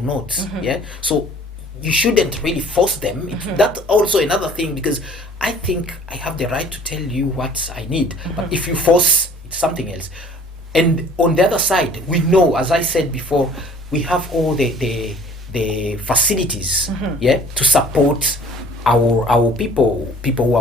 not. So you shouldn't really force them. That's also another thing, because I think I have the right to tell you what I need. But if you force, it's something else. And on the other side, we know, as I said before, we have all the facilities, to support our people who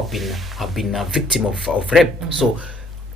have been a victim of rape. So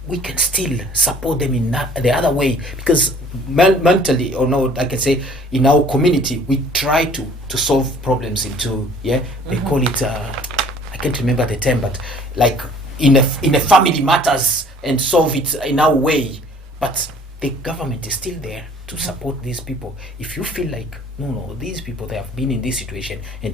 we can still support them in the other way, because mentally, or no, I can say in our community, we try to solve problems into they call it I can't remember the term, but like in a family matters, and solve it in our way. But the government is still there to support these people. If you feel like no, these people, they have been in this situation and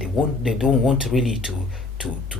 they don't want really to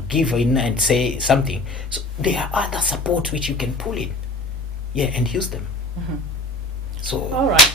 give in and say something, so there are other support which you can pull in, and use them. So all right,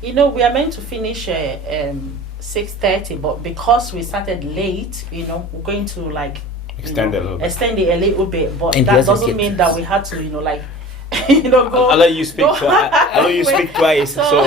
we are meant to finish 6:30, but because we started late, we're going to extend it a little bit, but and that doesn't mean that we had to go. I'll let you speak. I'll let you speak twice. So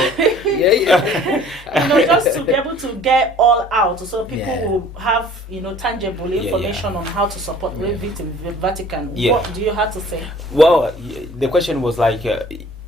just to be able to get all out, so people will have tangible information on how to support rape victims with Vatican. What do you have to say? Well, the question was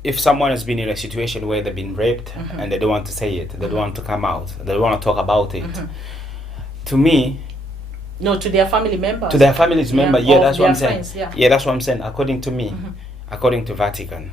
if someone has been in a situation where they've been raped and they don't want to say it, they don't want to come out, they don't want to talk about it. To me. No, to their family members. To their family's member, that's what I'm saying. Friends, that's what I'm saying. According to me. According to Vatican,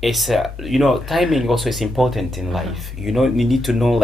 it's timing also is important in life. You need to know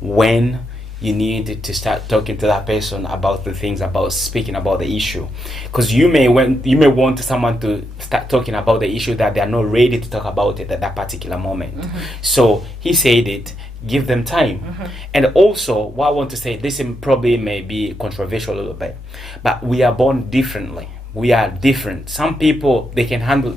when you need to start talking to that person about the things, about speaking about the issue, because you may want someone to start talking about the issue that they are not ready to talk about it at that particular moment. So he said it. Give them time. And also, what I want to say, this probably may be controversial a little bit, but we are born differently. We are different. Some people, they can handle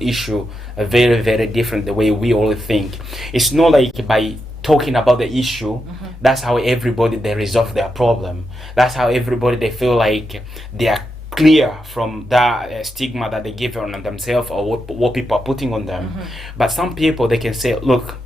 issue very, very different the way we all think. It's not like by talking about the issue, that's how everybody, they resolve their problem. That's how everybody, they feel like they are clear from that stigma that they give on themselves, or what people are putting on them. But some people, they can say, look,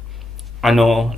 I know,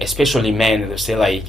especially men, they say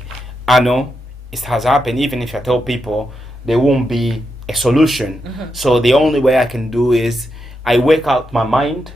I know it has happened. Even if I tell people, there won't be a solution. So the only way I can do is I work out my mind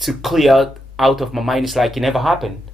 to clear out of my mind. It's like it never happened.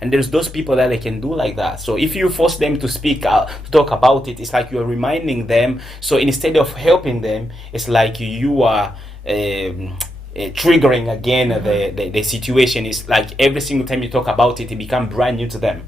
And there's those people that they can do like that. So if you force them to speak out, to talk about it, it's like you're reminding them. So instead of helping them, it's like you are triggering again the situation. Is like every single time you talk about it, it becomes brand new to them.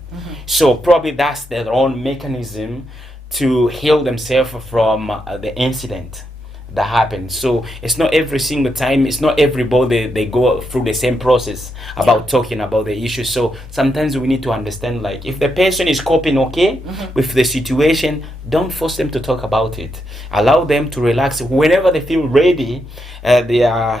So probably that's their own mechanism to heal themselves from the incident that happened. So it's not every single time, it's not everybody they go through the same process about talking about the issue. So sometimes we need to understand, like, if the person is coping okay with the situation, don't force them to talk about it. Allow them to relax. Whenever they feel ready, they are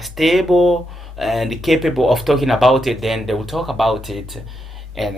stable and capable of talking about it, then they will talk about it in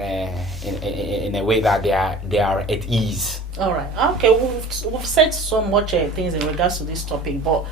a way that they are at ease. All right. Okay. We've said so much things in regards to this topic, but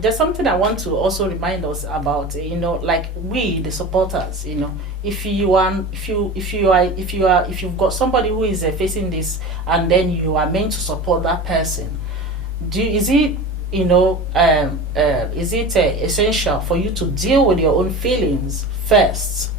there's something I want to also remind us about. Like we, the supporters. If you've got somebody who is facing this, and then you are meant to support that person, is it essential for you to deal with your own feelings first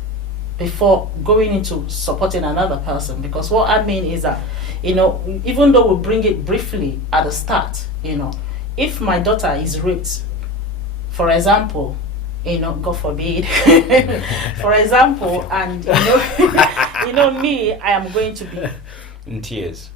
before going into supporting another person? Because what I mean is that, even though we bring it briefly at the start, if my daughter is raped, for example, God forbid, for example, and me, I am going to be in tears,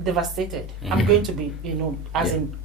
devastated. I'm going to be, in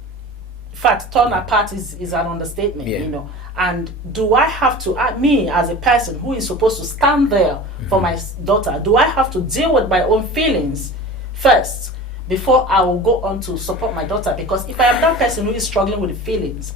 fact, torn apart is an understatement, And do I have to, me as a person who is supposed to stand there for my daughter, do I have to deal with my own feelings first before I will go on to support my daughter? Because if I am that person who is struggling with the feelings,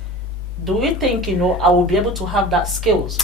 do we think, I will be able to have that skills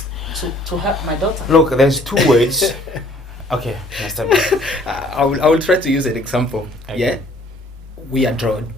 to help my daughter? Look, there's two words. Okay, I will try to use an example. Okay. Yeah, we are drowning.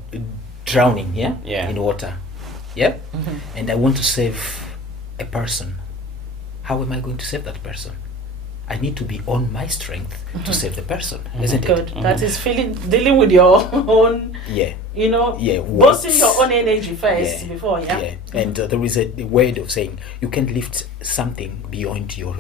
In water. Yep. And I want to save a person. How am I going to save that person? I need to be on my strength to save the person, isn't Good. it? That is dealing with your own. Boosting your own energy first before. And there is a word of saying you can lift something beyond your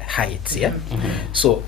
heights. So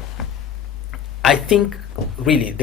I think really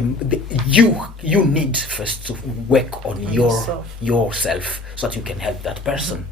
you need first to work on yourself so that you can help that person.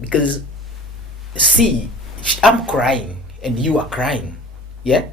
Because see, I'm crying and you are crying. Can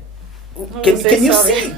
you see?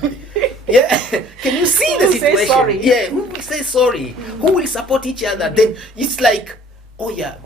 Can you see the situation? Sorry? Who will say sorry? Who will support each other? Then it's like,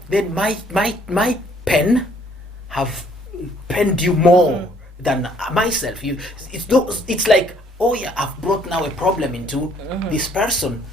then my pen have penned you more than myself. It's like, I've brought now a problem into this person.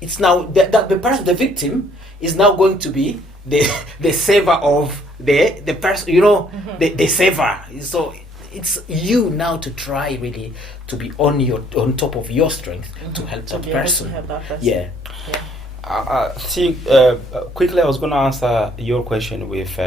It's now the victim is now going to be the saver of the person, the saver. So it's you now to try really to be on top of your strength to help that person. Quickly, I was going to answer your question with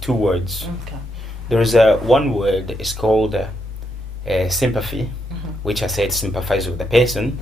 two words. Okay. There is one word. It's called sympathy, which I said sympathize with the person,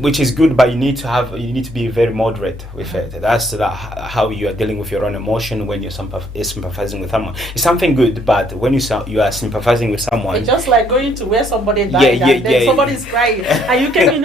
which is good, but you need to be very moderate with it. That's how you are dealing with your own emotion when you're sympathizing with someone. It's something good, but when you are sympathizing with someone, it's just like going to where somebody died and then somebody's crying and you can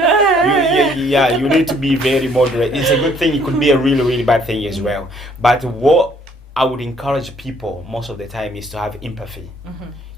you need to be very moderate. It's a good thing. It could be a really, really bad thing as well. But what I would encourage people most of the time is to have empathy.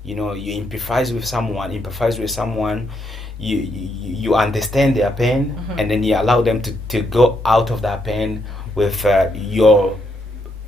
You empathize with someone, you understand their pain, and then you allow them to go out of that pain with your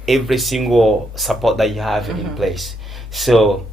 every single support that you have in place. So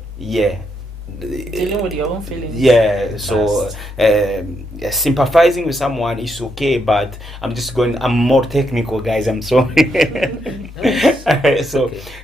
dealing with your own feelings. So sympathizing with someone is okay, but I'm more technical, guys, I'm sorry.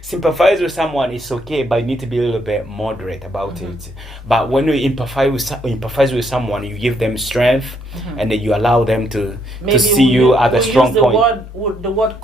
Sympathize with someone is okay, but you need to be a little bit moderate about it. But when you empathize with someone, you give them strength, and then you allow them to see you at a strong point. The word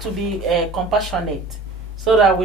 to be compassionate. So that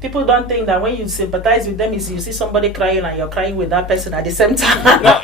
people don't think that when you sympathize with them, is you see somebody crying and you're crying with that person at the same time. No,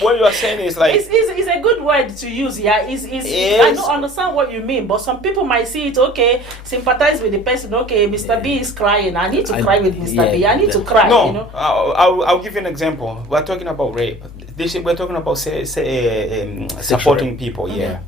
what you are saying is like it's a good word to use. Yeah, I don't understand what you mean, but some people might see it. Okay, sympathize with the person. Okay, Mr. B is crying. I need to cry with Mr. B. I need to cry. No, you know? I'll give you an example. We're talking about rape. We're talking about supporting people. Yeah,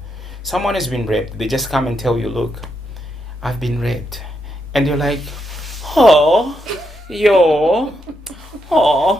someone has been raped. They just come and tell you, look, I've been raped, and you're like, oh,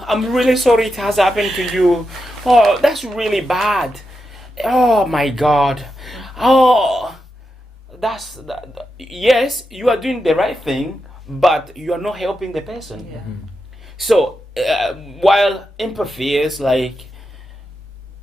I'm really sorry it has happened to you. Oh, that's really bad. Oh my God. Oh, yes, you are doing the right thing, but you are not helping the person. Yeah. So while empathy is like,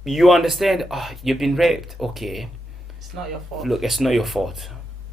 you understand, you've been raped, okay, It's not your fault. look, it's not your fault.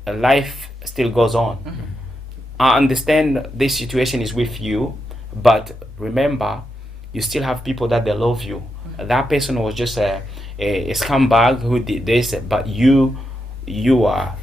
Life still goes on. I understand this situation is with you, but remember, you still have people that they love you. That person was just a scumbag who did this, but you are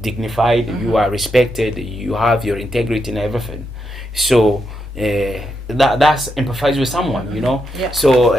dignified, you are respected, you have your integrity and everything. So that's empathize with someone, you know. Yeah. So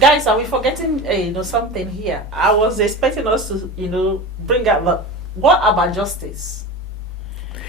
Guys, are we forgetting something here? I was expecting us to bring up what about justice?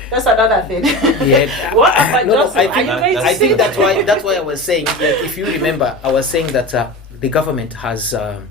That's another thing. Yeah. What about justice? I think that's why I was saying, like, if you remember, I was saying that the government has a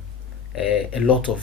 lot of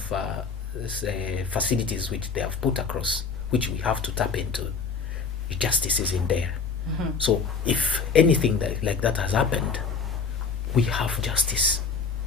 facilities which they have put across, which we have to tap into. Justice is in there. So if anything like that has happened, we have justice.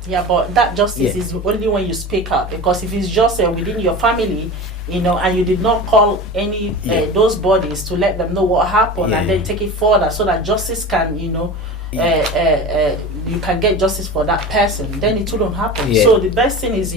Yeah, but that justice is only when you speak up, because if it's just within your family, and you did not call any those bodies to let them know what happened and then take it further so that justice can, you can get justice for that person, then it wouldn't happen. So the best thing is,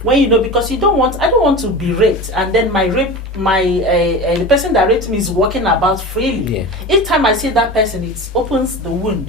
when because I don't want to be raped, and then the person that raped me is walking about freely. Each time I see that person, it opens the wound.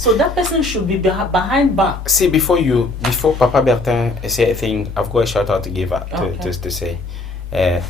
So that person should be behind bars. See, before Papa Bertin say a thing, I've got a shout out to give up to say.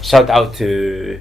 Shout out to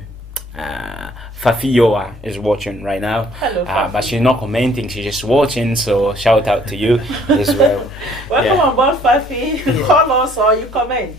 Fafi Yoa is watching right now. Hello, Fafi. But she's not commenting, she's just watching, so shout out to you as well. Welcome on board, Fafi. Call us or you comment.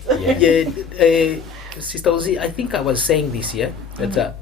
Sister Ozzy, I think I was saying this that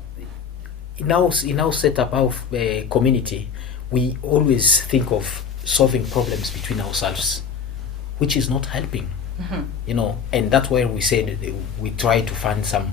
in our setup of community, we always think of solving problems between ourselves, which is not helping. And that's where we said we try to find some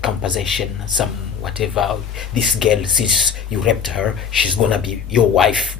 compensation, some whatever. This girl, since you raped her, she's gonna be your wife.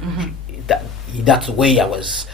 That's the way I was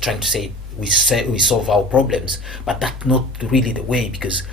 trying to say we solve our problems, but that's not really the way, because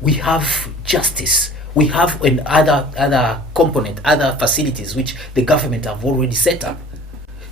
we have justice. We have other component, other facilities which the government have already set up.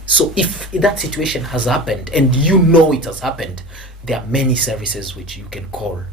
So if that situation has happened and it has happened, there are many services which you can call.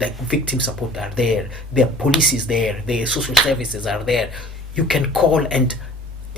Like victim support are there, police is there, the social services are there. You can call and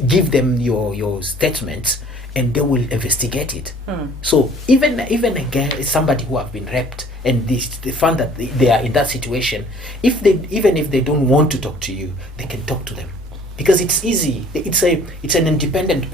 give them your statements, and they will investigate it. So even again, somebody who have been raped and they find that they are in that situation, even if they don't want to talk to you, they can talk to them. Because it's easy. It's an independent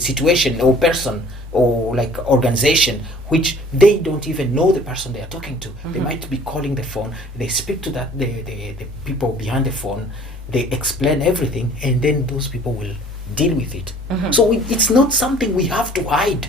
situation or person or like organization which they don't even know the person they are talking to. They might be calling the phone. They speak to the people behind the phone. They explain everything, and then those people will deal with it. So it's not something we have to hide.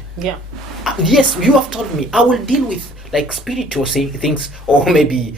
Yes, you have told me I will deal with like spiritual things, or maybe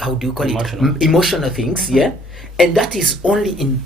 how do you call it, emotional things, and that is only in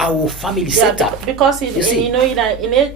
our family setup. Because in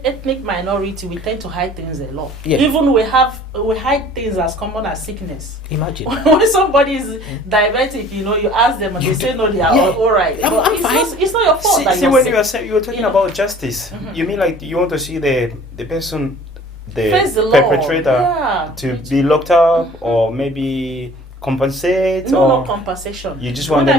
ethnic minority, we tend to hide things a lot. Yeah. Even we hide things as common as sickness. Imagine when somebody is diabetic, you ask them and they say no, they are all right. I'm fine. It's not your fault. See, when you were talking about justice, you mean like you want to see the person, the perpetrator, to be locked up, or maybe compensate? No compensation. You just want them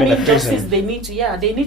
in a prison. Justice, they need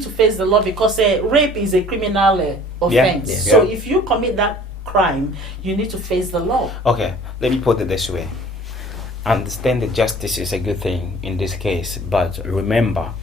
to face the law, because rape is a criminal offense. So if you commit that crime, you need to face the law. Okay, let me put it this way. Understand that justice is a good thing in this case, but remember,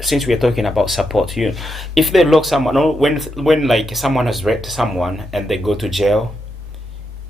since we are talking about support, if they lock someone, or when like someone has raped someone and they go to jail,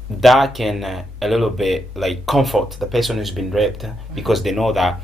that can a little bit like comfort the person who's been raped, because they know that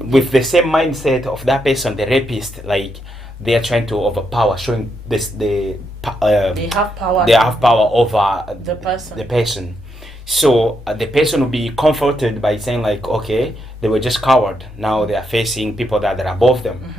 with the same mindset of that person, the rapist, like they are trying to overpower, showing this they have power. They have power over the person. The person. So the person will be comforted by saying like, okay, they were just coward. Now they are facing people that are above them.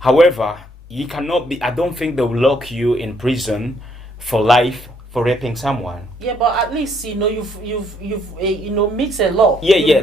However, you cannot be. I don't think they will lock you in prison for life for raping someone. Yeah, but at least you've mixed a law. Yeah.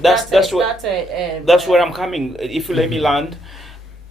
That's where I'm coming. If you let me land,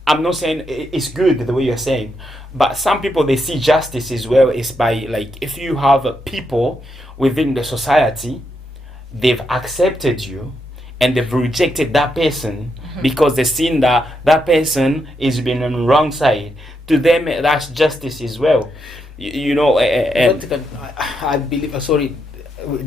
I'm not saying it's good the way you're saying, but some people, they see justice as well is by like, if you have people within the society, they've accepted you and they've rejected that person because they've seen that person is been on the wrong side. To them, that's justice as well. I believe. Sorry,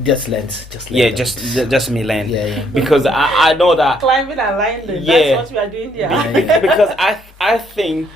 just land. Yeah, just me land. Yeah. Because I know that climbing and landing. Yeah. That's what we are doing there. Because I think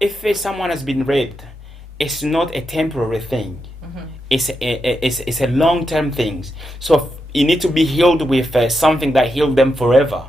if someone has been raped, it's not a temporary thing. It's a long-term thing. So you need to be healed with something that healed them forever.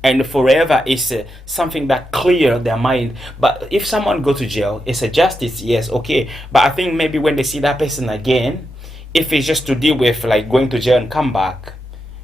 And forever is something that clear their mind. But if someone go to jail, it's a justice, yes, okay. But I think maybe when they see that person again, if it's just to deal with like going to jail and come back,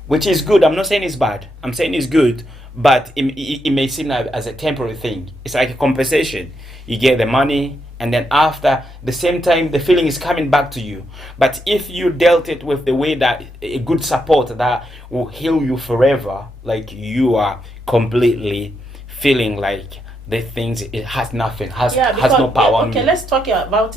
which is good. I'm not saying it's bad. I'm saying it's good. But it may seem like as a temporary thing. It's like a compensation. You get the money, and then after the same time the feeling is coming back to you. But if you dealt it with the way that a good support that will heal you forever, like you are completely feeling like the things, it has nothing, has no power on you. Okay, let's talk about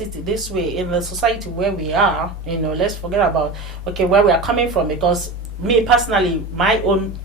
it this way. In the society where we are, let's forget about where we are coming from, because me personally, my own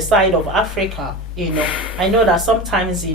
side of Africa, I know that sometimes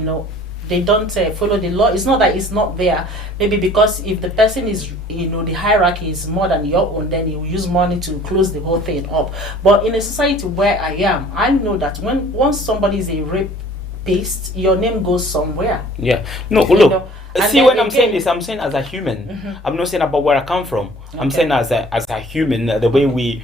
they don't follow the law. It's not that it's not there. Maybe because if the person is, the hierarchy is more than your own, then you use money to close the whole thing up. But in a society where I am, I know that once somebody is a rapist, your name goes somewhere. Yeah. No, look. See, when I'm saying this, I'm saying as a human. I'm not saying about where I come from. I'm saying as a human, the way we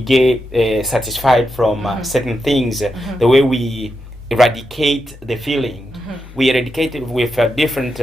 get satisfied from certain things, the way we eradicate the feeling. We eradicate it with a different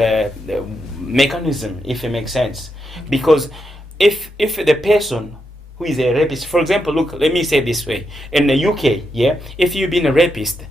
mechanism, if it makes sense. Because if the person who is a rapist, for example, look, let me say this way. In the UK, if you've been a rapist,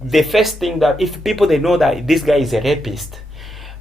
the first thing that, if people, they know that this guy is a rapist,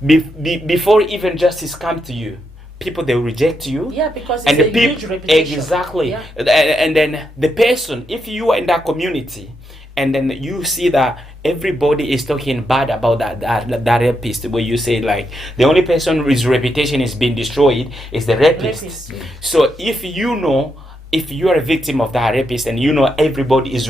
before even justice comes to you, people, they will reject you. Yeah, because it's a huge reputation. Exactly. Yeah. And then the person, if you are in that community, and then you see that everybody is talking bad about that rapist, where you say like the only person whose reputation is being destroyed is the rapist. So if you are a victim of that rapist, and everybody is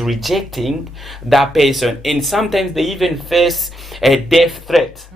rejecting that person, and sometimes they even face a death threat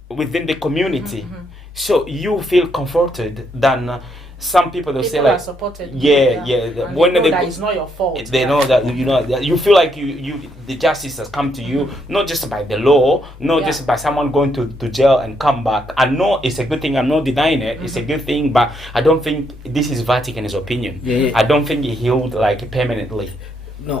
within the community, so you feel comforted than some people, they'll say like, supported when they that it's not your fault. They know that that you feel like the justice has come to you, not just by the law, not just by someone going to jail and come back. I know it's a good thing. I'm not denying it. It's a good thing, but I don't think this is Vatican's opinion. I don't think he healed like permanently. No,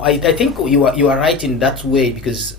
I think you are right in that way, because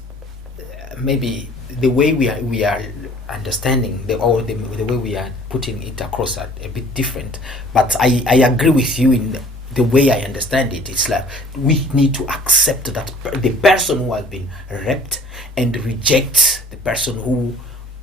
maybe the way we are understanding the way we are putting it across are a bit different, but I agree with you in the way I understand it. It's like we need to accept that the person who has been raped and reject the person who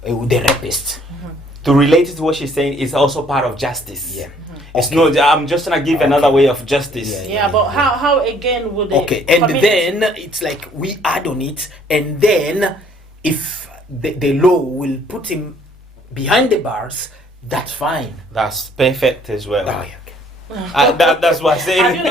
the rapist. To relate it to what she's saying is also part of justice. It's not. I'm just gonna give another way of justice. But how again would they and then it's like we add on it, and then if the law will put him behind the bars, that's fine. That's perfect as well. That's what I'm saying.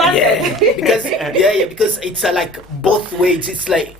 Because it's like both ways. It's like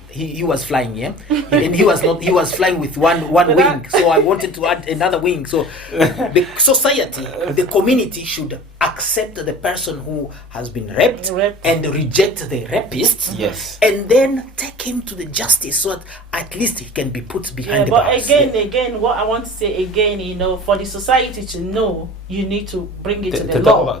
he was flying, yeah, and he was flying with one wing. So I wanted to add another wing. So the society, the community should accept the person who has been raped and reject the rapist. Yes. And then take him to the justice so that at least he can be put behind the bars. But again, what I want to say again, for the society to know, you need to bring it to the law.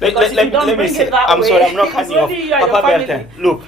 Let me say, I'm sorry, I'm not cutting you off. Papa Bertin, look,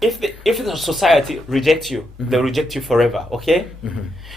if the society rejects you, they reject you forever, okay?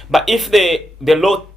But if the law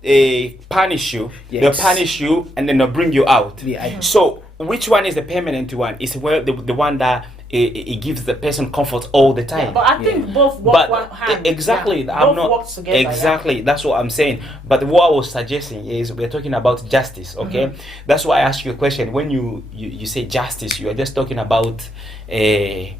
punish you, they'll punish you and then they'll bring you out. So which one is the permanent one? Is where the one that it gives the person comfort all the time. But I think both work one hand. Exactly. Both work together. Exactly. That's what I'm saying. But what I was suggesting is we're talking about justice. Okay. That's why I asked you a question. When you say justice, you are just talking about the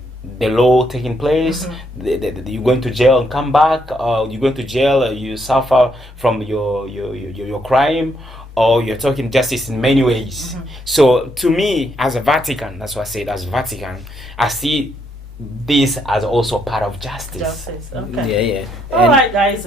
law taking place. You going to jail and come back, or you going to jail, you suffer from your crime. Or you're talking justice in many ways. So to me, as a Vatican, that's what I said, as Vatican, I see this as also part of justice. Justice, okay. Yeah. All right, guys.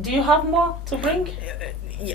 Do you have more to bring?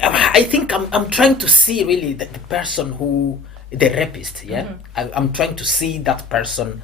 I think I'm trying to see really the person who, the rapist, yeah? I'm trying to see that person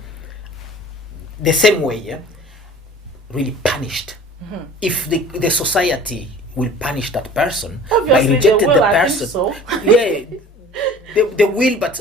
the same way, yeah? Really punished. If the society will punish that person. Obviously, by rejecting the person. So. Yeah, they will, but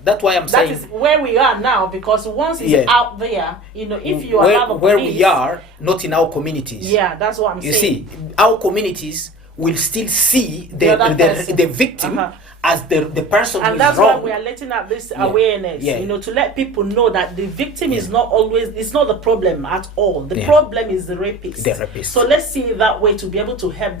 that's why I'm saying that is where we are now, because once it's out there, if you allow the police, where we are, not in our communities. Yeah, that's what I'm saying. You see, our communities will still see the victim as the person who is wrong. And that's why we are letting out this awareness, to let people know that the victim is not always, it's not the problem at all. The problem is the rapist. The rapist. So let's see it that way to be able to help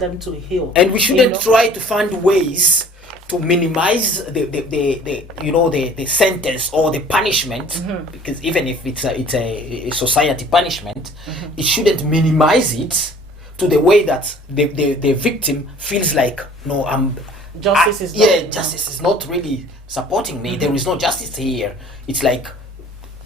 them to heal. And we shouldn't try to find ways to minimize the sentence or the punishment, because even if it's a society punishment, it shouldn't minimize it to the way that the victim feels like, no, justice is not really supporting me. There is no justice here. It's like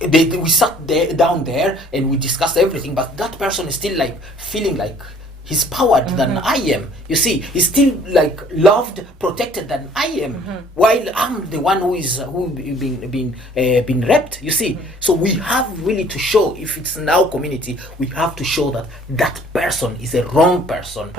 we sat down there and we discussed everything, but that person is still like feeling like he's powered than I am. You see, he's still like loved, protected than I am, while I'm the one who been raped. You see, so we have really to show, if it's in our community, we have to show that person is a wrong person.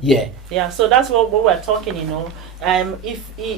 Yeah. So that's what we're talking.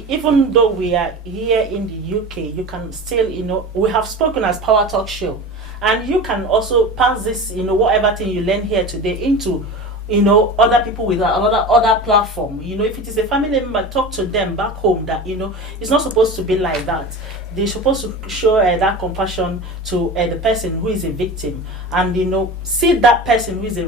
Even though we are here in the UK, you can still, we have spoken as Power Talk Show, and you can also pass this, whatever thing you learn here today into other people with other platform. If it is a family member, talk to them back home that it's not supposed to be like that. They're supposed to show that compassion to the person who is a victim, and see that person who is a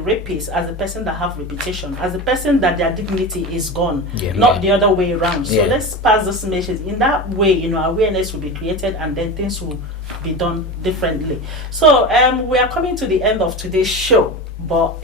rapist as a person that have reputation, as a person that their dignity is gone, not the other way around. So let's pass this message in that way. Awareness will be created, and then things will be done differently. So we are coming to the end of today's show, but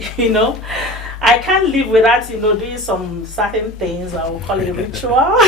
I can't live without doing some certain things. I will call it ritual,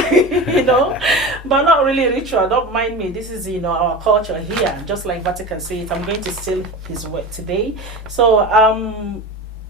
but not really ritual. Don't mind me. This is our culture here. Just like Vatican says, I'm going to steal his word today. So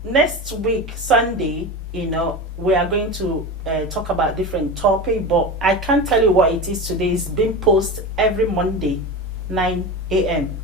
next week Sunday, we are going to talk about different topic, but I can't tell you what it is today. It's being posted every Monday, 9 a.m.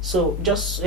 So just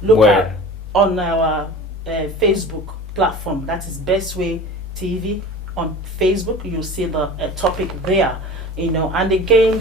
look at on our Facebook platform, that is Best Way TV on Facebook. You'll see the topic there, and again,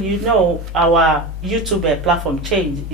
our YouTube platform changed.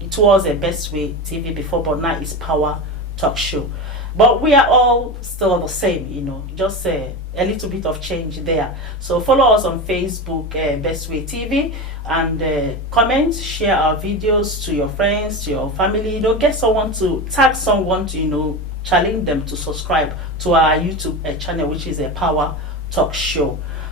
It was a Best Way TV before, but now it's Power Talk Show. But we are all still the same, just a little bit of change there. So follow us on Facebook, Best Way TV, and comment, share our videos to your friends, to your family. Get someone to tag someone to challenge them to subscribe to our YouTube channel, which is a Power Talk Show.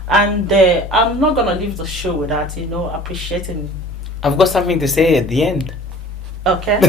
And I'm not gonna leave the show without appreciating. I've got something to say at the end. Okay.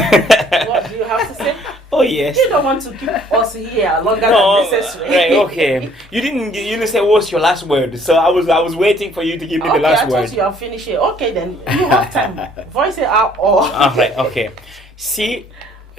What do you have to say? Oh yes. You don't want to keep us here longer than necessary. Right, okay. You didn't say what's your last word, so I was waiting for you to give me the last word. I thought you have finished it. Okay, then you have time. Voice it out or Alright, okay. See,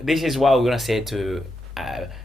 this is what we're gonna say to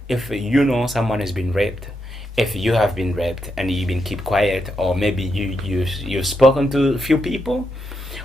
if you know someone has been raped, if you have been raped and you've been keep quiet, or maybe you've spoken to a few people.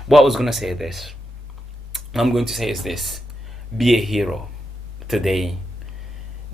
What I was gonna say this. I'm going to say is this: be a hero today,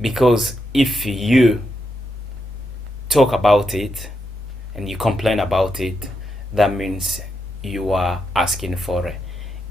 because if you talk about it and you complain about it, that means you are asking for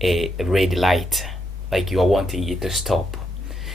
a red light, like you are wanting it to stop.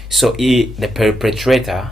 So the perpetrator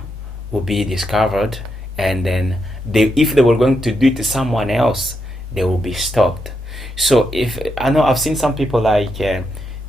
will be discovered, and then if they were going to do it to someone else, they will be stopped. So if I know, I've seen some people like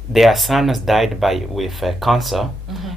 their son has died with cancer,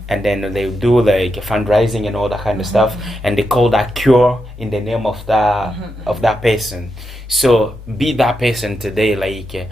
and then they do like fundraising and all that kind of stuff, and they call that cure in the name of that person. So be that person today, like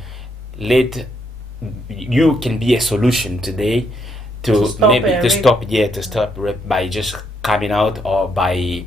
you can be a solution today to stop rape by just coming out, or by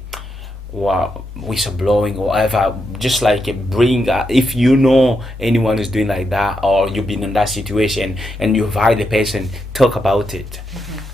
whistleblowing or whatever. Just like bring if you know anyone is doing like that, or you've been in that situation and you've hired the person, talk about it,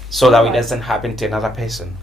so that it doesn't happen to another person.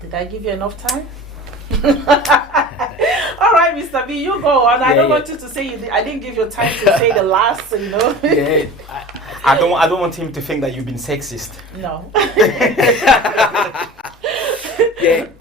Did I give you enough time? All right, Mr. B, you go on. I don't want you to say I didn't give you time to say the last, you know. I don't want him to think that you've been sexist. No.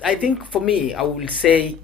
I think for me, I will say,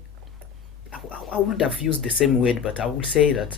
I would have used the same word, but I will say that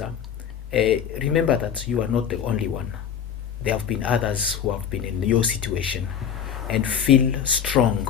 remember that you are not the only one. There have been others who have been in your situation, and feel strong,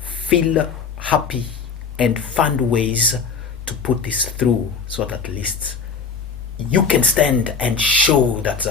feel happy, and find ways to put this through, so that at least you can stand and show that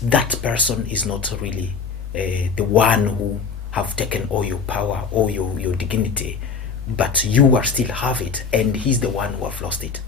that person is not really the one who have taken all your power, all your dignity, but you are still have it, and he's the one who have lost it.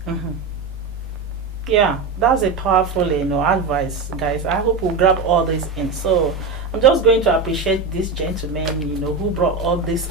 Yeah, that's a powerful advice, guys. I hope we'll grab all this in. So I'm just going to appreciate these gentlemen, who brought all these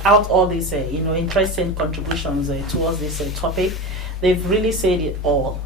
interesting contributions towards this topic. They've really said it all,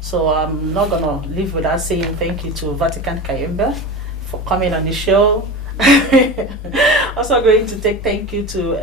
So I'm not gonna leave without saying thank you to Vatican Kayemba for coming on the show. Also going to take thank you to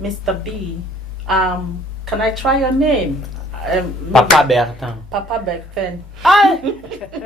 Mr. B. Can I try your name? Papa Bertin. Papa Bertin.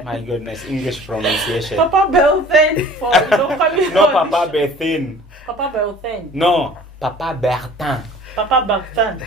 My goodness, English pronunciation. Papa Bertin for coming No, on Papa Bertin. Papa Bertin. No, Papa Bertin. Papa Bertin.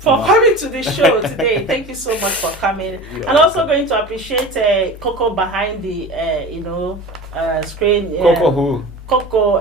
For coming to the show today. Thank you so much for coming. And also going to appreciate Coco behind the screen. Coco who? Coco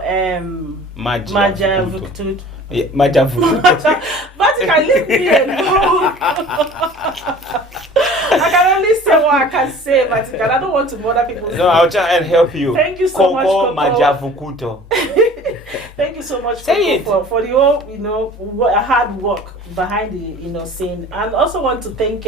Maja Vuktut. Yeah, Maja Vuktut. Vatican, leave me alone. I can only say what I can say, Vatican. I don't want to bother people. No, I'll try and help you. Thank you so much, Coco. Maja Vukuto. Thank you so much, Say Coco, for the whole, hard work behind the, scene. And also want to thank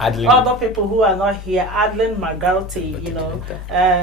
other people who are not here. Adeline Magalti,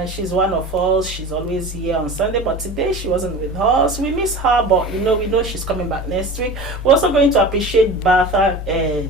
she's one of us. She's always here on Sunday, but today she wasn't with us. We miss her, but we know she's coming back next week. We're also going to appreciate Bertha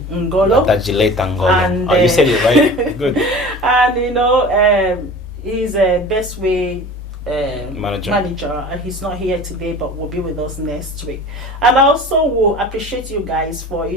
Ngolo. Bertha Gillette Ngolo. And, you said it right. Good. And he's Best Way manager, and he's not here today, but will be with us next week. And I also will appreciate you guys for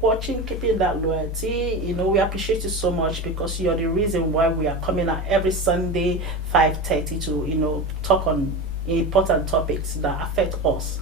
watching, keeping that loyalty. We appreciate you so much, because you're the reason why we are coming out every Sunday 5:30 to talk on important topics that affect us.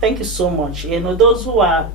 Thank you so much. Those who are,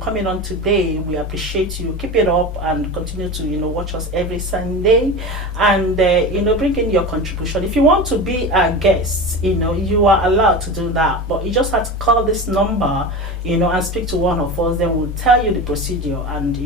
coming on today, we appreciate you. Keep it up and continue to, watch us every Sunday, and, bring in your contribution. If you want to be a guest, you are allowed to do that, but you just have to call this number, and speak to one of us. Then we'll tell you the procedure and,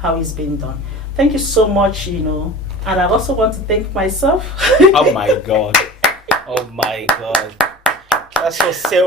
how it's been done. Thank you so much, and I also want to thank myself. Oh my God. Oh my God. That's so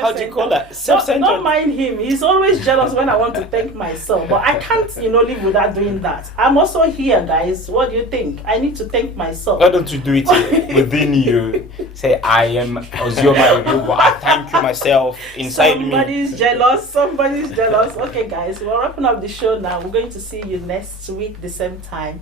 how do you call that? Self-centered. Don't mind him. He's always jealous when I want to thank myself. But I can't, live without doing that. I'm also here, guys. What do you think? I need to thank myself. Why don't you do it within you? Say, I am Ozioma Ugo. I thank you myself inside Somebody's jealous. Somebody's jealous. Okay, guys. We're wrapping up the show now. We're going to see you next week, the same time.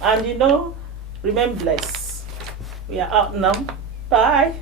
And, remain blessed. We are out now. Bye.